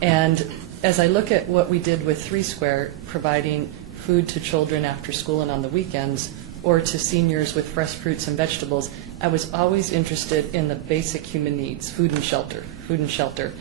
And as I look at what we did with 3 Square, providing food to children after school and on the weekends, or to seniors with fresh fruits and vegetables, I was always interested in the basic human needs, food and shelter, food and shelter.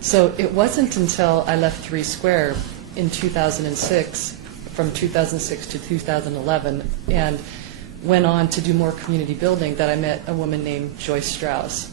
So it wasn't until I left 3 Square in 2006, from 2006 to 2011, and went on to do more community building, that I met a woman named Joyce Strauss.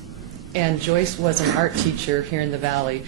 And Joyce was an art teacher here in the Valley,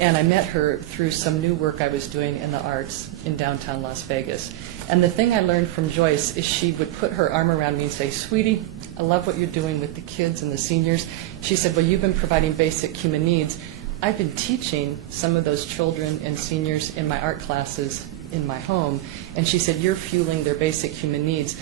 and I met her through some new work I was doing in the arts in downtown Las Vegas. And the thing I learned from Joyce is she would put her arm around me and say, "Sweetie, I love what you're doing with the kids and the seniors." She said, "Well, you've been providing basic human needs. I've been teaching some of those children and seniors in my art classes in my home." And she said, "You're fueling their basic human needs,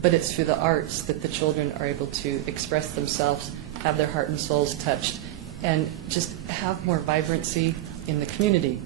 but it's through the arts that the children are able to express themselves, have their heart and souls touched, and just have more vibrancy in the community."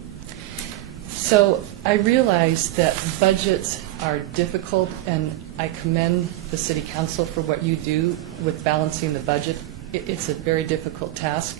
So I realize that budgets are difficult, and I commend the City Council for what you do with balancing the budget. It's a very difficult task.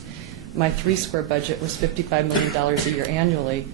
My 3 Square budget was $55 million a year annually,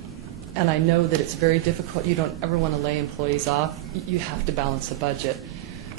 and I know that it's very difficult. You don't ever want to lay employees off. You have to balance a budget.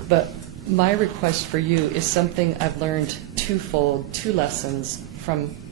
But my request for you is something I've learned twofold, 2 lessons,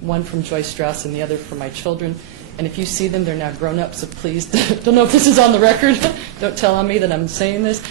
one from Joyce Strauss and the other from my children. And if you see them, they're now grown up, so please, don't know if this is on the record, don't tell on me that I'm saying this.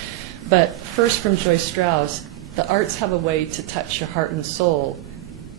But first from Joyce Strauss, the arts have a way to touch your heart and soul,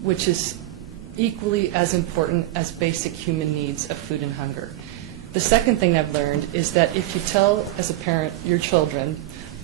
which is equally as important as basic human needs of food and hunger. The second thing I've learned is that if you tell, as a parent, your children,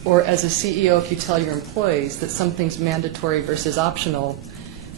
or as a CEO, if you tell your employees that something's mandatory versus optional,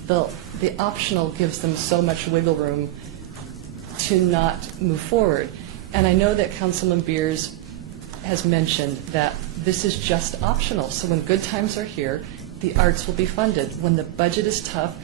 the optional gives them so much wiggle room to not move forward. And I know that Councilman Beers has mentioned that this is just optional. So when good times are here, the arts will be funded. When the budget is tough,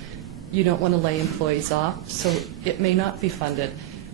you don't want to lay employees off, so it may not be funded.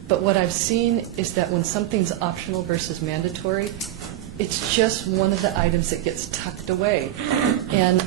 But what I've seen is that when something's optional versus mandatory, it's just one of the items that gets tucked away. And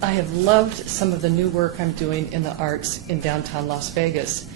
I have loved some of the new work I'm doing in the arts in downtown Las Vegas.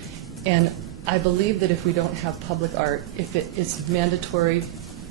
And I believe that if we don't have public art, if it is mandatory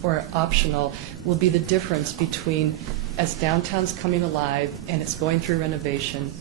or optional, will be the difference between, as downtown's coming alive and it's going through renovation,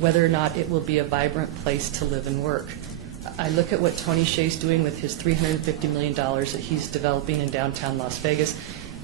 whether or not it will be a vibrant place to live and work. I look at what Tony Hsieh's doing with his $350 million that he's developing in downtown Las Vegas.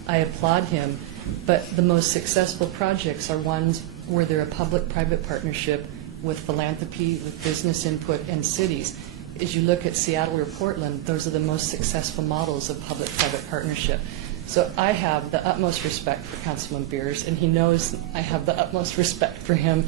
I applaud him, but the most successful projects are ones where they're a public-private partnership with philanthropy, with business input, and cities. As you look at Seattle or Portland, those are the most successful models of public-private partnership. So I have the utmost respect for Councilman Beers, and he knows I have the utmost respect for him.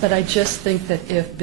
But I just think that if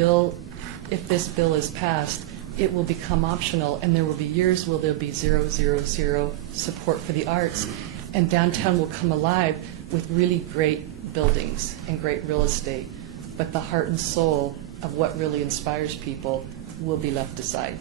this bill is passed, it will become optional, and there will be years where there'll be 0, 0, 0 support for the arts, and downtown will come alive with really great buildings and great real estate, but the heart and soul of what really inspires people will be left aside.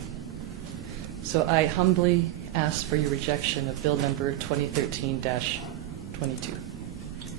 So I humbly ask for your rejection of Bill number 2013-22.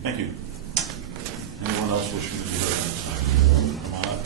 Thank you. Anyone else wishing to be heard on this item? Come on up.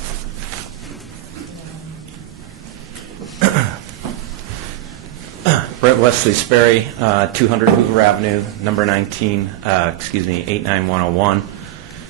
Brett Wesley Sperry, 200 Hoover Avenue, number 19, 89101.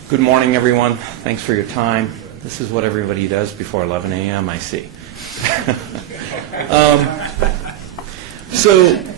Good morning, everyone. Thanks for your time. This is what everybody does before 11 a.m., I see.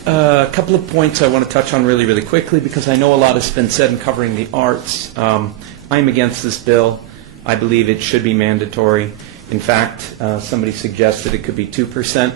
A couple of points I want to touch on really, really quickly, because I know a lot has been said in covering the arts. I'm against this bill. I believe it should be mandatory. In fact, somebody suggested it could be 2%.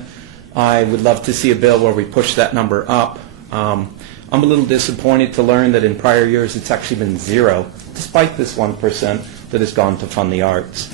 I would love to see a bill where we push that number up. I'm a little disappointed to learn that in prior years it's actually been 0, despite this 1% that has gone to fund the arts.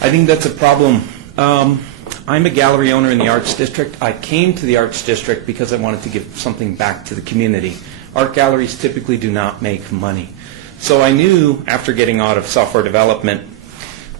I think that's a problem. I'm a gallery owner in the Arts District. I came to the Arts District because I wanted to give something back to the community. Art galleries typically do not make money. So I knew after getting out of software development,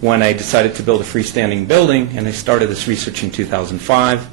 when I decided to build a freestanding building, and I started this research in 2005,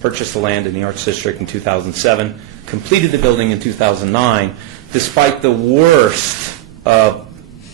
purchased the land in the Arts District in 2007, completed the building in 2009, despite the worst of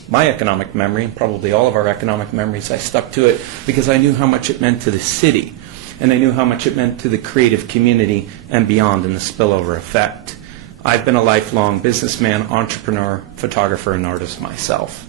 my economic memory, and probably all of our economic memories. I stuck to it because I knew how much it meant to the city, and I knew how much it meant to the creative community and beyond in the spillover effect. I've been a lifelong businessman, entrepreneur, photographer, and artist myself.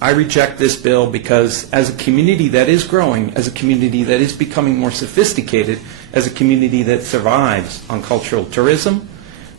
I reject this bill because as a community that is growing, as a community that is becoming more sophisticated, as a community that survives on cultural tourism,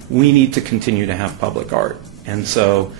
we need to continue to have public art. And so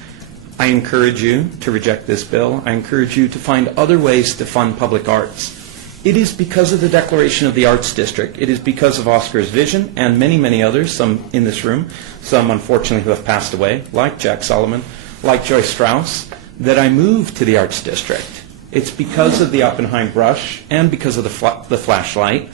I encourage you to reject this bill. I encourage you to find other ways to fund public arts. It is because of the declaration of the Arts District. It is because of Oscar's vision and many, many others, some in this room, some unfortunately who have passed away, like Jack Solomon, like Joyce Strauss, that I moved to the Arts District. It's because of the Oppenheim brush and because of the flashlight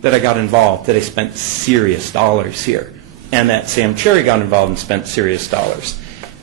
that I got involved, that I spent serious dollars here, and that Sam Cherry got involved and spent serious dollars.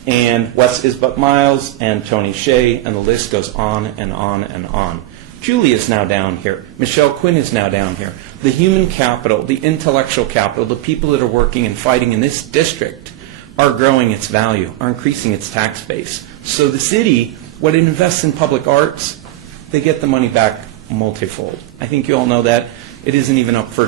And Wes Isbut Miles and Tony Shea, and the list goes on and on and on. Julie is now down here. Michelle Quinn is now down here. The human capital, the intellectual capital, the people that are working and fighting in this district are growing its value, are increasing its tax base. So the city, when it invests in public arts, they get the money back multifold. I think you all know that. It isn't even up for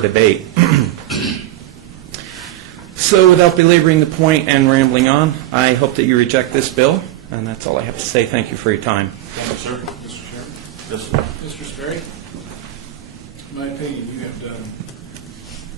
debate. So without belaboring the point and rambling on, I hope that you reject this bill, and that's all I have to say. Thank you for your time. Thank you, sir. Mr. Chairman. Yes, sir. Mr. Sperry, in my opinion, you have done,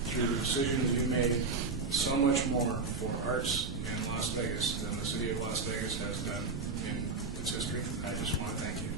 through the decisions you made, so much more for arts in Las Vegas than the city of Las Vegas has done in its history. I just want to thank you.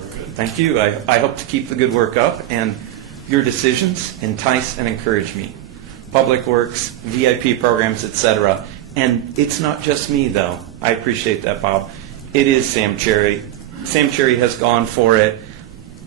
Very good. Thank you. I hope to keep the good work up, and your decisions entice and encourage me. Public Works, VIP programs, etc. And it's not just me, though. I appreciate that, Bob. It is Sam Cherry. Sam Cherry has gone for it.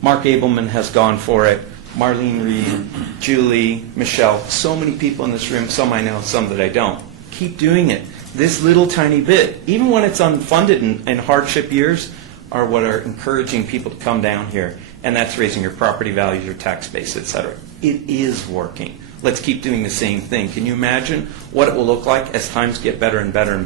Mark Abelman has gone for it. Marlene Reed, Julie, Michelle, so many people in this room, some I know, some that I don't. Keep doing it. This little tiny bit, even when it's unfunded in hardship years, are what are encouraging people to come down here. And that's raising your property values, your tax base, etc. It is working. Let's keep doing the same thing. Can you imagine what it will look like as times get better and better and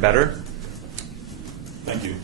better? Thank you.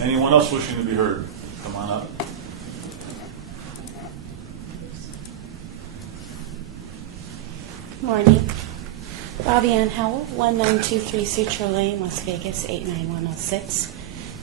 Anyone else wishing to be heard? Come on up. Morning. Bobby Ann Howell, 1923 Sutro Lane, Las Vegas, 89106.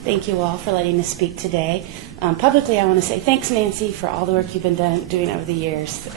Thank you all for letting us speak today. Publicly, I want to say thanks, Nancy, for all the work you've been doing over the years.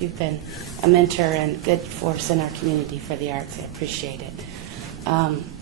You've been a mentor and good force in our community for the arts. I appreciate it.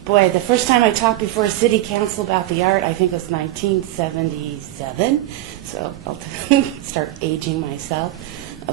Boy, the first time I talked before City Council about the art, I think it was 1977. So I'll start aging myself.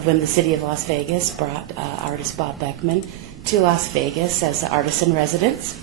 When the City of Las Vegas brought artist Bob Beckman to Las Vegas as the artist in residence.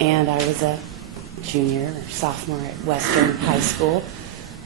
And I was a junior or sophomore at Western High School,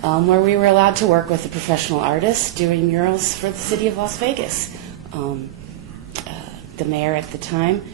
where we were allowed to work with a professional artist doing murals for the City of Las Vegas. The mayor at the time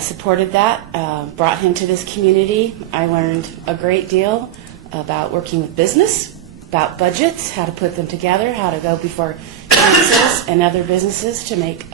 supported that, brought him to this community. I learned a great deal about working with business, about budgets, how to put them together, how to go before councils and other businesses to make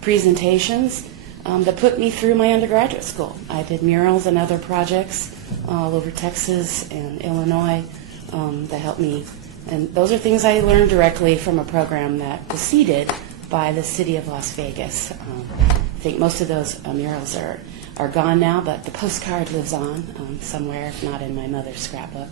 presentations that put me through my undergraduate school. I did murals and other projects all over Texas and Illinois that helped me. And those are things I learned directly from a program that was seeded by the City of Las Vegas. I think most of those murals are gone now, but the postcard lives on somewhere, if not in my mother's scrapbook.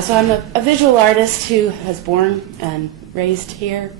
So I'm a visual artist who was born and raised here,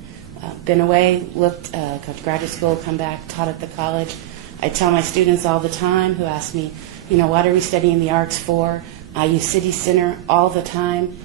been away, looked, got to graduate school, come back, taught at the college. I tell my students all the time who ask me, what are we studying the arts for? I use City Center all the time.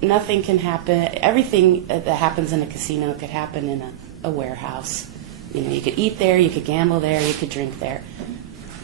Nothing can happen. Everything that happens in a casino could happen in a warehouse. You could eat there, you could gamble there, you could drink there.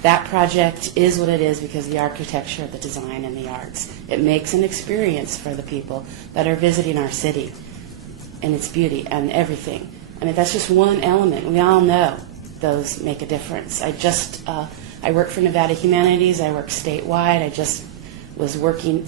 That project is what it is because of the architecture, the design, and the arts. It makes an experience for the people that are visiting our city and its beauty and everything. I mean, that's just one element. We all know those make a difference. I work for Nevada Humanities. I work statewide. I just was working,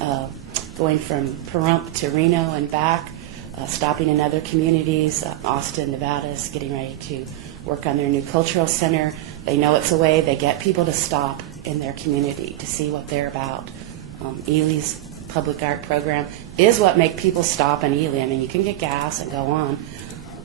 going from Pahrump to Reno and back stopping in other communities. Austin, Nevada is getting ready to work on their new cultural center. They know it's a way they get people to stop in their community to see what they're about. Ely's public art program is what make people stop in Ely. I mean, you can get gas and go on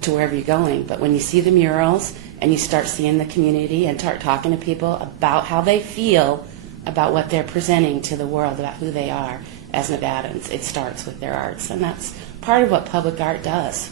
to wherever you're going, but when you see the murals and you start seeing the community and start talking to people about how they feel about what they're presenting to the world, about who they are as Nevadans, it starts with their arts. And that's part of what public art does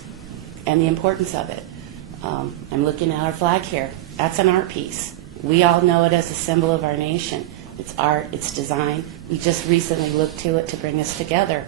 and the importance of it. I'm looking at our flag here. That's an art piece. We all know it as a symbol of our nation. It's art, it's design. We just recently looked to it to bring us together.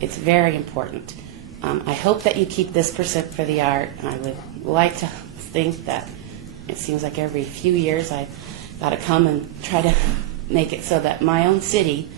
It's very important. I hope that you keep this % for the art, and I would like to think that it seems like every few years I've got to come and try to make it so that my own city,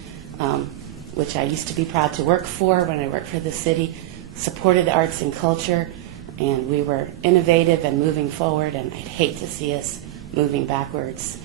which I used to be proud to work for when I worked for the city, supported the arts and culture, and we were innovative and moving forward, and I'd hate to see us moving backwards.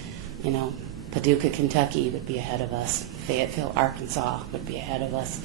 You know, Paducah, Kentucky would be ahead of us. Fayetteville, Arkansas would be ahead of us.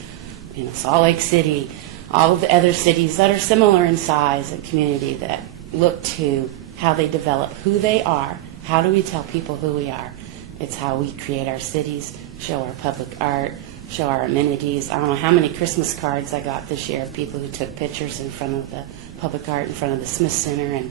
You know, Salt Lake City, all of the other cities that are similar in size and community that look to how they develop who they are. How do we tell people who we are? It's how we create our cities, show our public art, show our amenities. I don't know how many Christmas cards I got this year of people who took pictures in front of the public art, in front of the Smith Center and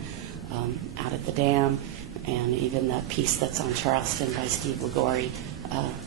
out at the dam, and even the piece that's on Charleston by Steve Ligori,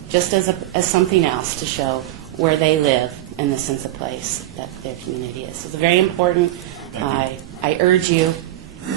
just as something else to show where they live and the sense of place that their community is. So it's very important. I urge you,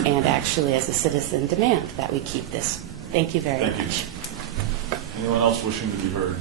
and actually as a citizen, demand that we keep this. Thank you very much. Anyone else wishing to be heard?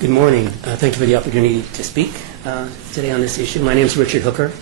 Good morning. Thank you for the opportunity to speak today on this issue. My name is Richard Hooker,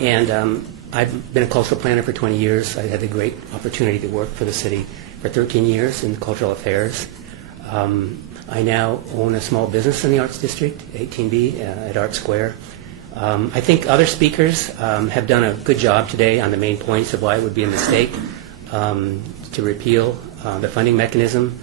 and I've been a cultural planner for 20 years. I had the great opportunity to work for the city for 13 years in cultural affairs. I now own a small business in the Arts District, 18B, at Art Square. I think other speakers have done a good job today on the main points of why it would be a mistake to repeal the funding mechanism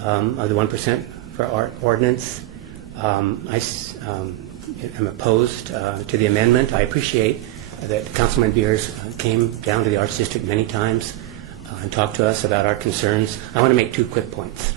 of the 1% for art ordinance. I am opposed to the amendment. I appreciate that Councilman Beers came down to the Arts District many times and talked to us about our concerns. I want to make 2 quick points.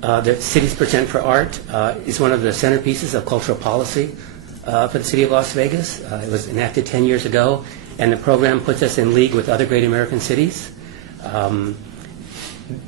The city's % for art is one of the centerpieces of cultural policy for the city of Las Vegas. It was enacted 10 years ago, and the program puts us in league with other great American cities.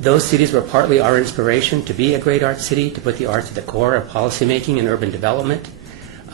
Those cities were partly our inspiration to be a great art city, to put the arts at the core of policymaking and urban development.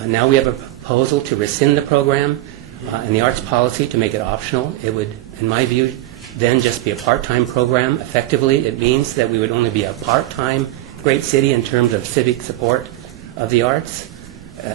Now we have a proposal to rescind the program and the arts policy to make it optional. It would, in my view, then just be a part-time program. Effectively, it means that we would only be a part-time great city in terms of civic support of the arts.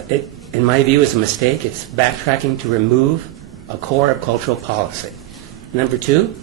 It, in my view, is a mistake. It's backtracking to remove a core of cultural policy. Number 2,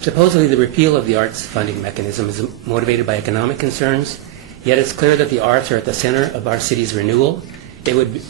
supposedly the repeal of the arts funding mechanism is motivated by economic concerns, yet it's clear that the arts are at the center of our city's renewal. It would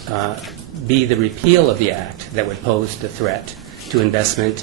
be the repeal of the act that would pose the threat to investment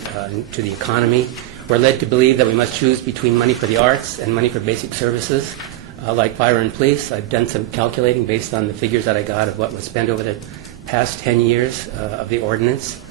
to the economy. We're led to believe that we must choose between money for the arts and money for basic services like fire and police. I've done some calculating based on the figures that I got of what was spent over the past 10 years of the ordinance.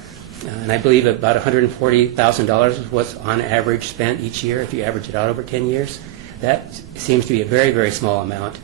And I believe about $140,000 was on average spent each year if you average it out over 10 years. That seems to be a very, very small amount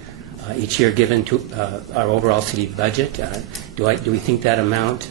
each year given to our overall city budget. Do we think that amount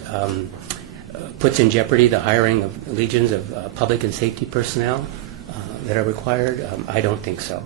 puts in jeopardy the hiring of legions of public and safety personnel that are required? I don't think so.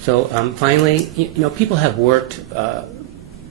So finally, people have worked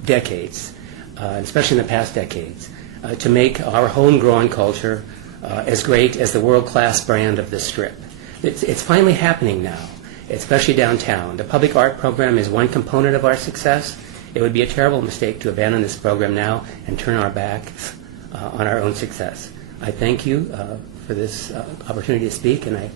decades, especially in the past decades, to make our homegrown culture as great as the world-class brand of the Strip. It's finally happening now, especially downtown. The public art program is one component of our success. It would be a terrible mistake to abandon this program now and turn our backs on our own success. I thank you for this opportunity to speak, and I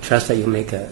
trust that you'll make a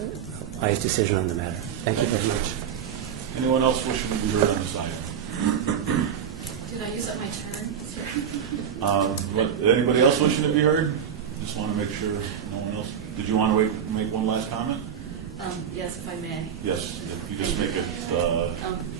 wise decision on the matter. Thank you very much. Anyone else wishing to be heard on this item? Did I use up my turn? Anybody else wishing to be heard? Just want to make sure no one else. Did you want to make one last comment? Yes, if I may. Yes, if you just make it,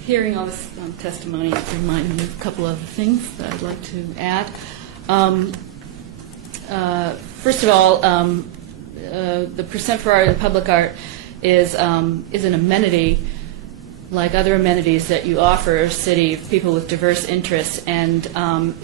Hearing all this testimony reminded me of a couple of things that I'd like to add. First of all, the percent for art and public art is an amenity like other amenities that you offer a city of people with diverse interests, and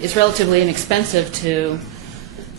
is relatively inexpensive to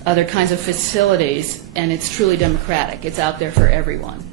other kinds of facilities, and it's truly democratic. It's out there for everyone.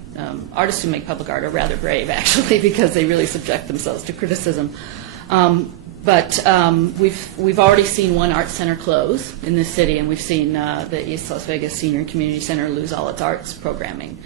Artists who make public art are rather brave, actually, because they really subject themselves to criticism. But we've already seen one art center close in this city, and we've seen the East Las Vegas Senior and Community Center lose all its arts programming.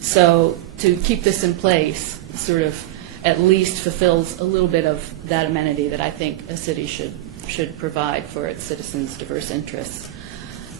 So to keep this in place sort of at least fulfills a little bit of that amenity that I think a city should provide for its citizens' diverse interests,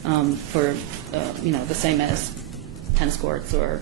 for the same as tennis courts or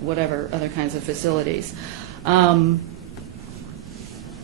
whatever other kinds of facilities.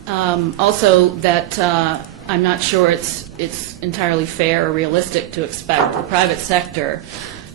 Also, that I'm not sure it's entirely fair or realistic to expect the private sector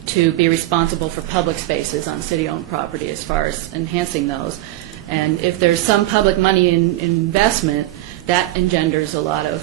to be responsible for public spaces on city-owned property as far as enhancing those. And if there's some public money in investment, that engenders a lot of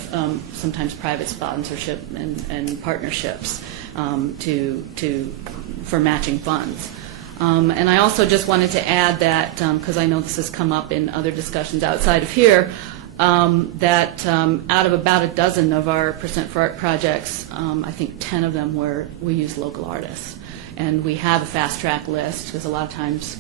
sometimes private sponsorship and partnerships for matching funds. And I also just wanted to add that, because I know this has come up in other discussions outside of here, that out of about a dozen of our Percent for Art projects, I think 10 of them we use local artists. And we have a fast track list, because a lot of times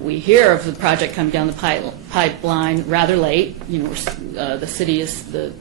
we hear of the project coming down the pipeline rather late. The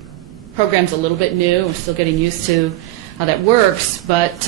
program's a little bit new. We're still getting used to how that works, but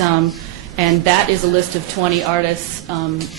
and that is a list of 20 artists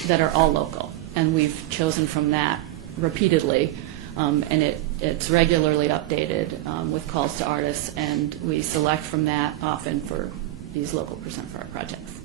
that are all local, and we've chosen from that repeatedly, and it's regularly updated with calls to artists, and we select from that often for these local Percent for Art projects.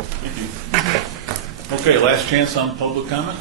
thank you. Okay, last chance on public comment?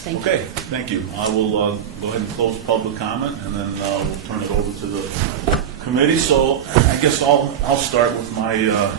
Thank you. Okay, thank you. I will go ahead and close public comment, and then we'll turn it over to the committee. So I guess I'll start with my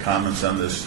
comments on this.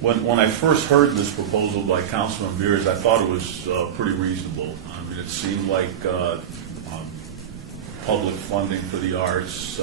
When I first heard this proposal by Councilman Beers, I thought it was pretty reasonable. I mean, it seemed like public funding for the arts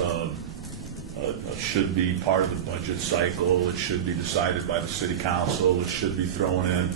should be part of the budget cycle. It should be decided by the city council. It should be thrown in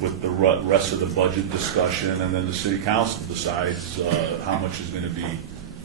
with the rest of the budget discussion, and then the city council decides how much is going to be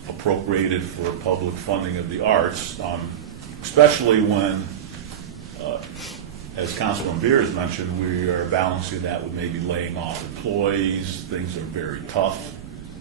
appropriated for public funding of the arts, especially when, as Councilman Beers mentioned, we are balancing that with maybe laying off employees. Things are very tough.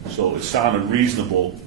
So it sounded reasonable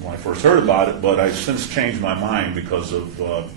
when I first heard about it, but I've since changed my mind because of a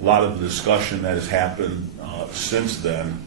lot of the discussion that has happened since then.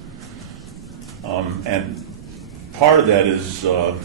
And part of that is a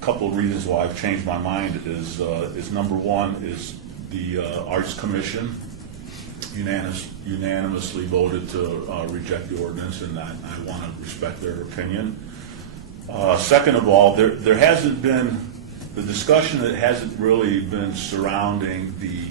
couple of reasons why I've changed my mind is number one is the Arts Commission unanimously voted to reject the ordinance, and I want to respect their opinion. Second of all, there hasn't been the discussion that hasn't really been surrounding the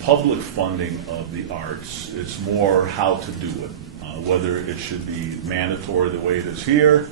public funding of the arts. It's more how to do it, whether it should be mandatory the way it is here,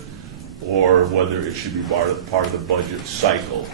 or whether it should be part of the budget cycle.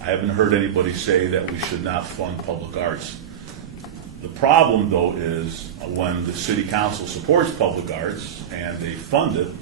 I haven't heard anybody say that we should not fund public arts. The problem, though, is when the city council supports public arts and they fund it,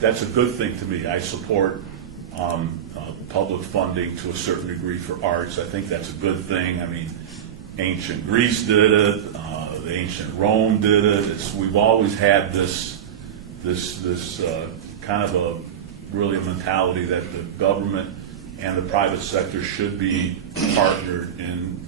that's a good thing to me. I support public funding to a certain degree for arts. I think that's a good thing. I mean, ancient Greece did it. The ancient Rome did it. We've always had this kind of a mentality that the government and the private sector should be partnered in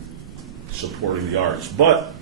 supporting the arts. But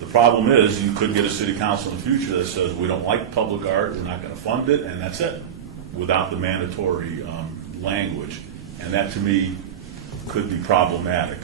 the problem is you could get a city council in the future that says we don't like public art, we're not going to fund it, and that's it, without the mandatory language. And that to me could be problematic.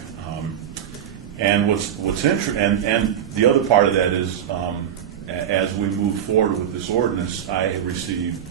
And what's interesting, and the other part of that is, as we move forward with this ordinance, I have received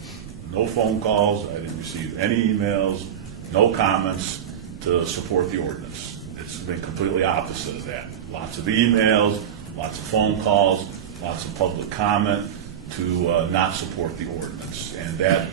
no phone calls, I didn't receive any emails, no comments to support the ordinance. It's been completely opposite of that. Lots of emails, lots of phone calls, lots of public comment to not support the ordinance. And that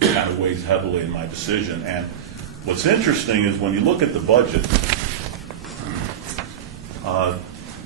kind of weighs heavily in my decision. And what's interesting is when you look at the budget,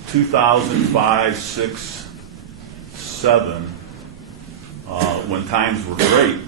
2005, 6, 7, when times were great,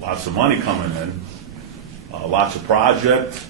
lots of money coming in, lots of projects,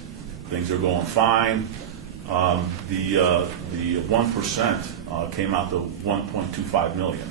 things are going fine. The 1% came out to 1.25 million,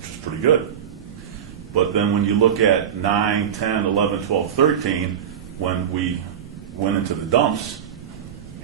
which is pretty good. But then when you look at 9, 10, 11, 12, 13, when we went into the dumps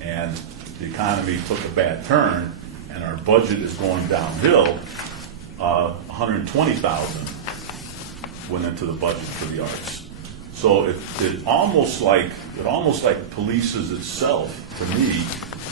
and the economy took a bad turn and our budget is going downhill, 120,000 went into the budget for the arts. So it almost like polices itself to me,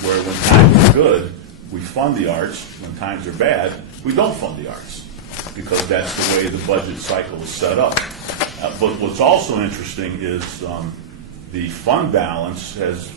where when times are good, we fund the arts. When times are bad, we don't fund the arts, because that's the way the budget cycle is set up. But what's also interesting is the fund balance has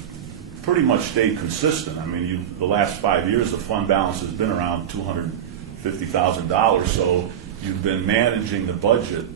pretty much stayed consistent. I mean, the last 5 years, the fund balance has been around $250,000. So you've been managing the budget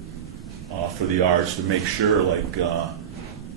for the arts to make sure, like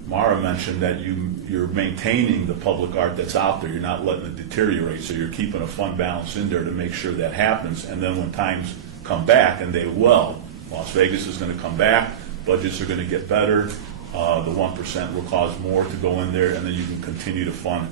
Mara mentioned, that you're maintaining the public art that's out there. You're not letting it deteriorate. So you're keeping a fund balance in there to make sure that happens. And then when times come back, and they will, Las Vegas is going to come back, budgets are going to get better, the 1% will cause more to go in there, and then you can continue to fund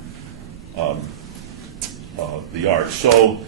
the arts. So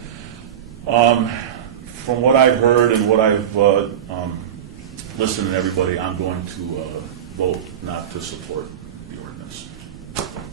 from what I've heard and what I've listened to everybody, I'm going to vote not to support the ordinance.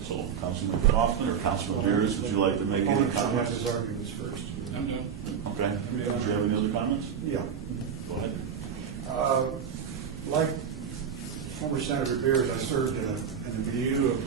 So Councilman Kaufman or Councilman Beers, would you like to make any comments? His arguments first. I'm done. Okay. Do you have any other comments? Yeah. Go ahead. Like former Senator Beers, I served in a review of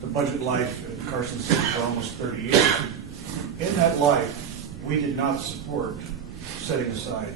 the budget life in Carson City for almost 30 years. In that life, we did not support setting aside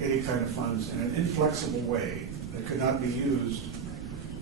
any kind of funds in an inflexible way that could not be used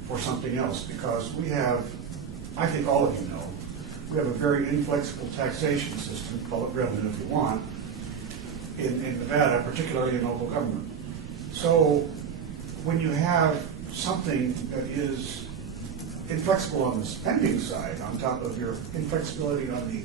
for something else, because we have, I think all of you know, we have a very inflexible taxation system, call it revenue if you want, in Nevada, particularly in local government. So when you have something that is inflexible on the spending side, on top of your inflexibility on the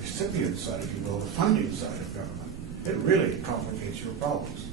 recipient side, if you will, the funding side of government, it really complicates your problems.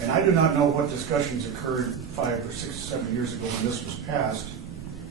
And I do not know what discussions occurred 5 or 6 or 7 years ago when this was passed.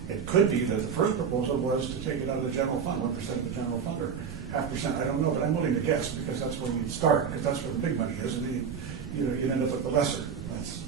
It could be that the first proposal was to take it out of the general fund, 1% of the general fund, or 0.5%, I don't know, but I'm willing to guess, because that's where you'd start, because that's where the big money is, and then you'd end up with the lesser. That's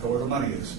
go where the money is.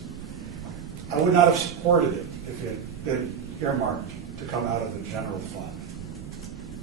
I would not have supported it if it had been earmarked to come out of the general fund,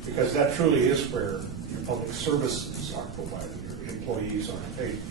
because that truly is where your public services are provided, your employees are paid from.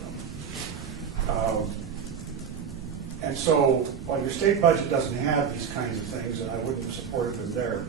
And so, while your state budget doesn't have these kinds of things, and I wouldn't have supported them there,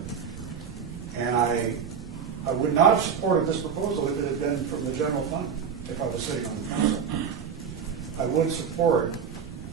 and I would not have supported this proposal if it had been from the general fund, if I was sitting on the council. I would support,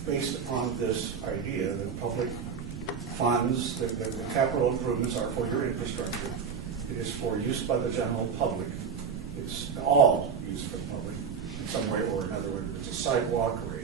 based upon this idea that public funds, that the capital improvements are for your infrastructure. It is for use by the general public. It's all used for the public in some way or another, whether it's a sidewalk or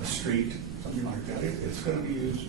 a street, something like that. It's going to be used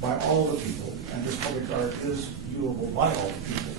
by all the people, and this public art is viewable by all the people.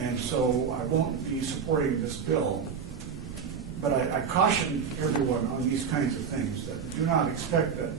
And so I won't be supporting this bill, but I caution everyone on these kinds of things, that do not expect that.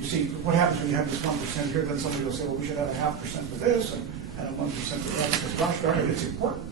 You see, what happens when you have this 1% here, then somebody will say, well, we should have 0.5% for this and a 1% for that, because gosh darn it, it's important.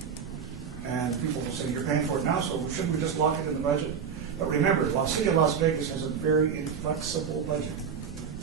And people will say, you're paying for it now, so shouldn't we just lock it in the budget? But remember, the city of Las Vegas has a very inflexible budget.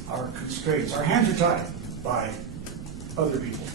Our constraints, our hands are tied by other people,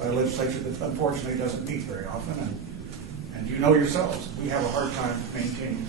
by a legislature that unfortunately doesn't meet very often, and you know yourselves, we have a hard time maintaining.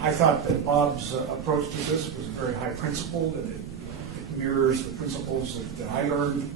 I thought that Bob's approach to this was very high principled, and it mirrors the principles that I learned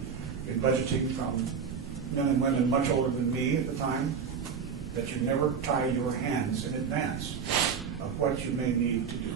in budgeting from men and women much older than me at the time, that you never tie your hands in advance of what you may need to do.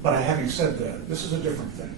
But having said that, this is a different thing.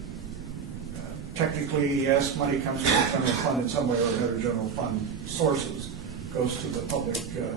technically, yes, money comes from the general fund in some way or another, general fund sources, goes to the public, the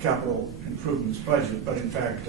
capital improvements budget, but in fact,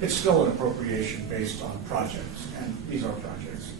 it's still an appropriation based on projects, and these are projects.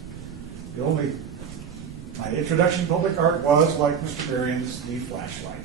My introduction to public art was, like Mr. Marion's, the flashlight.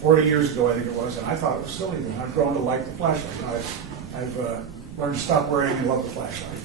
40 years ago, I think it was, and I thought it was silly, and I've grown to like the flashlight. Now, I've learned to stop wearing and love the flashlight.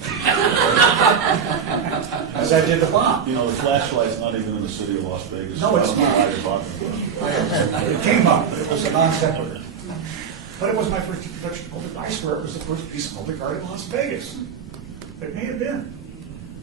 As I did the bomb. You know, the flashlight's not even in the city of Las Vegas. No, so it's I don't know not. why you're talking about it. It came up, it was a non sequitur. But it was my first introduction to public art. I swear it was the first piece of public art in Las Vegas. It may have been.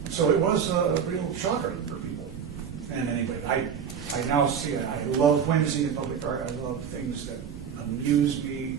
So it was a real shocker for people. And anyway, I now see it. I love whimsy in public art. I love things that amuse me.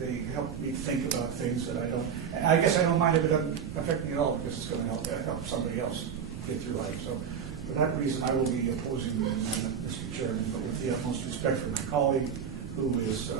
They help me think about things that I don't. And I guess I don't mind if it doesn't affect me at all because it's going to help somebody else get through life. So for that reason, I will be opposing the amendment, Mr. Chairman, but with the utmost respect for my colleague who is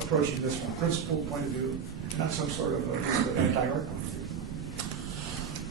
approaching this from a principled point of view, not some sort of anti-art point of view.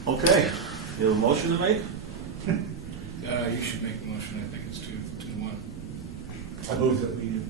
Okay, you have a motion to make? You should make the motion. I think it's 2-1. I move that we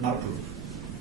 not approve.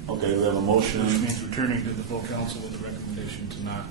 Okay, we have a motion. Which means returning to the full council with a recommendation to not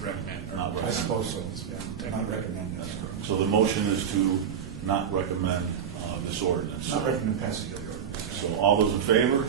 recommend. or Not I suppose so. Yeah, not recommend. That's correct. So the motion is to not recommend this ordinance. Not recommend passing of the ordinance. So all those in favor?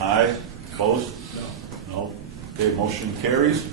Aye. Opposed? No. Okay, motion carries.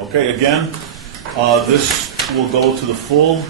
Okay, again, this will go to the full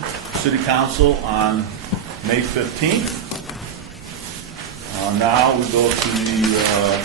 city council on May 15th. Now we go to the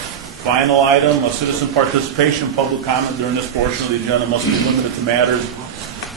final item, a citizen participation. Public comment during this portion of the agenda must be limited to matters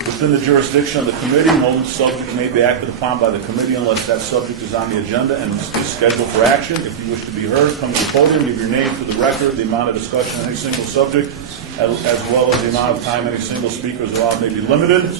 within the jurisdiction of the committee. No subject may be acted upon by the committee unless that subject is on the agenda and is scheduled for action. If you wish to be heard, come to the podium, give your name for the record, the amount of discussion on any single subject, as well as the amount of time any single speaker is allowed may be limited.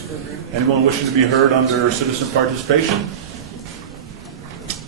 Anyone wishing to be heard under citizen participation?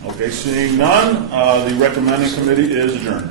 Okay, seeing none, the recommending committee is adjourned.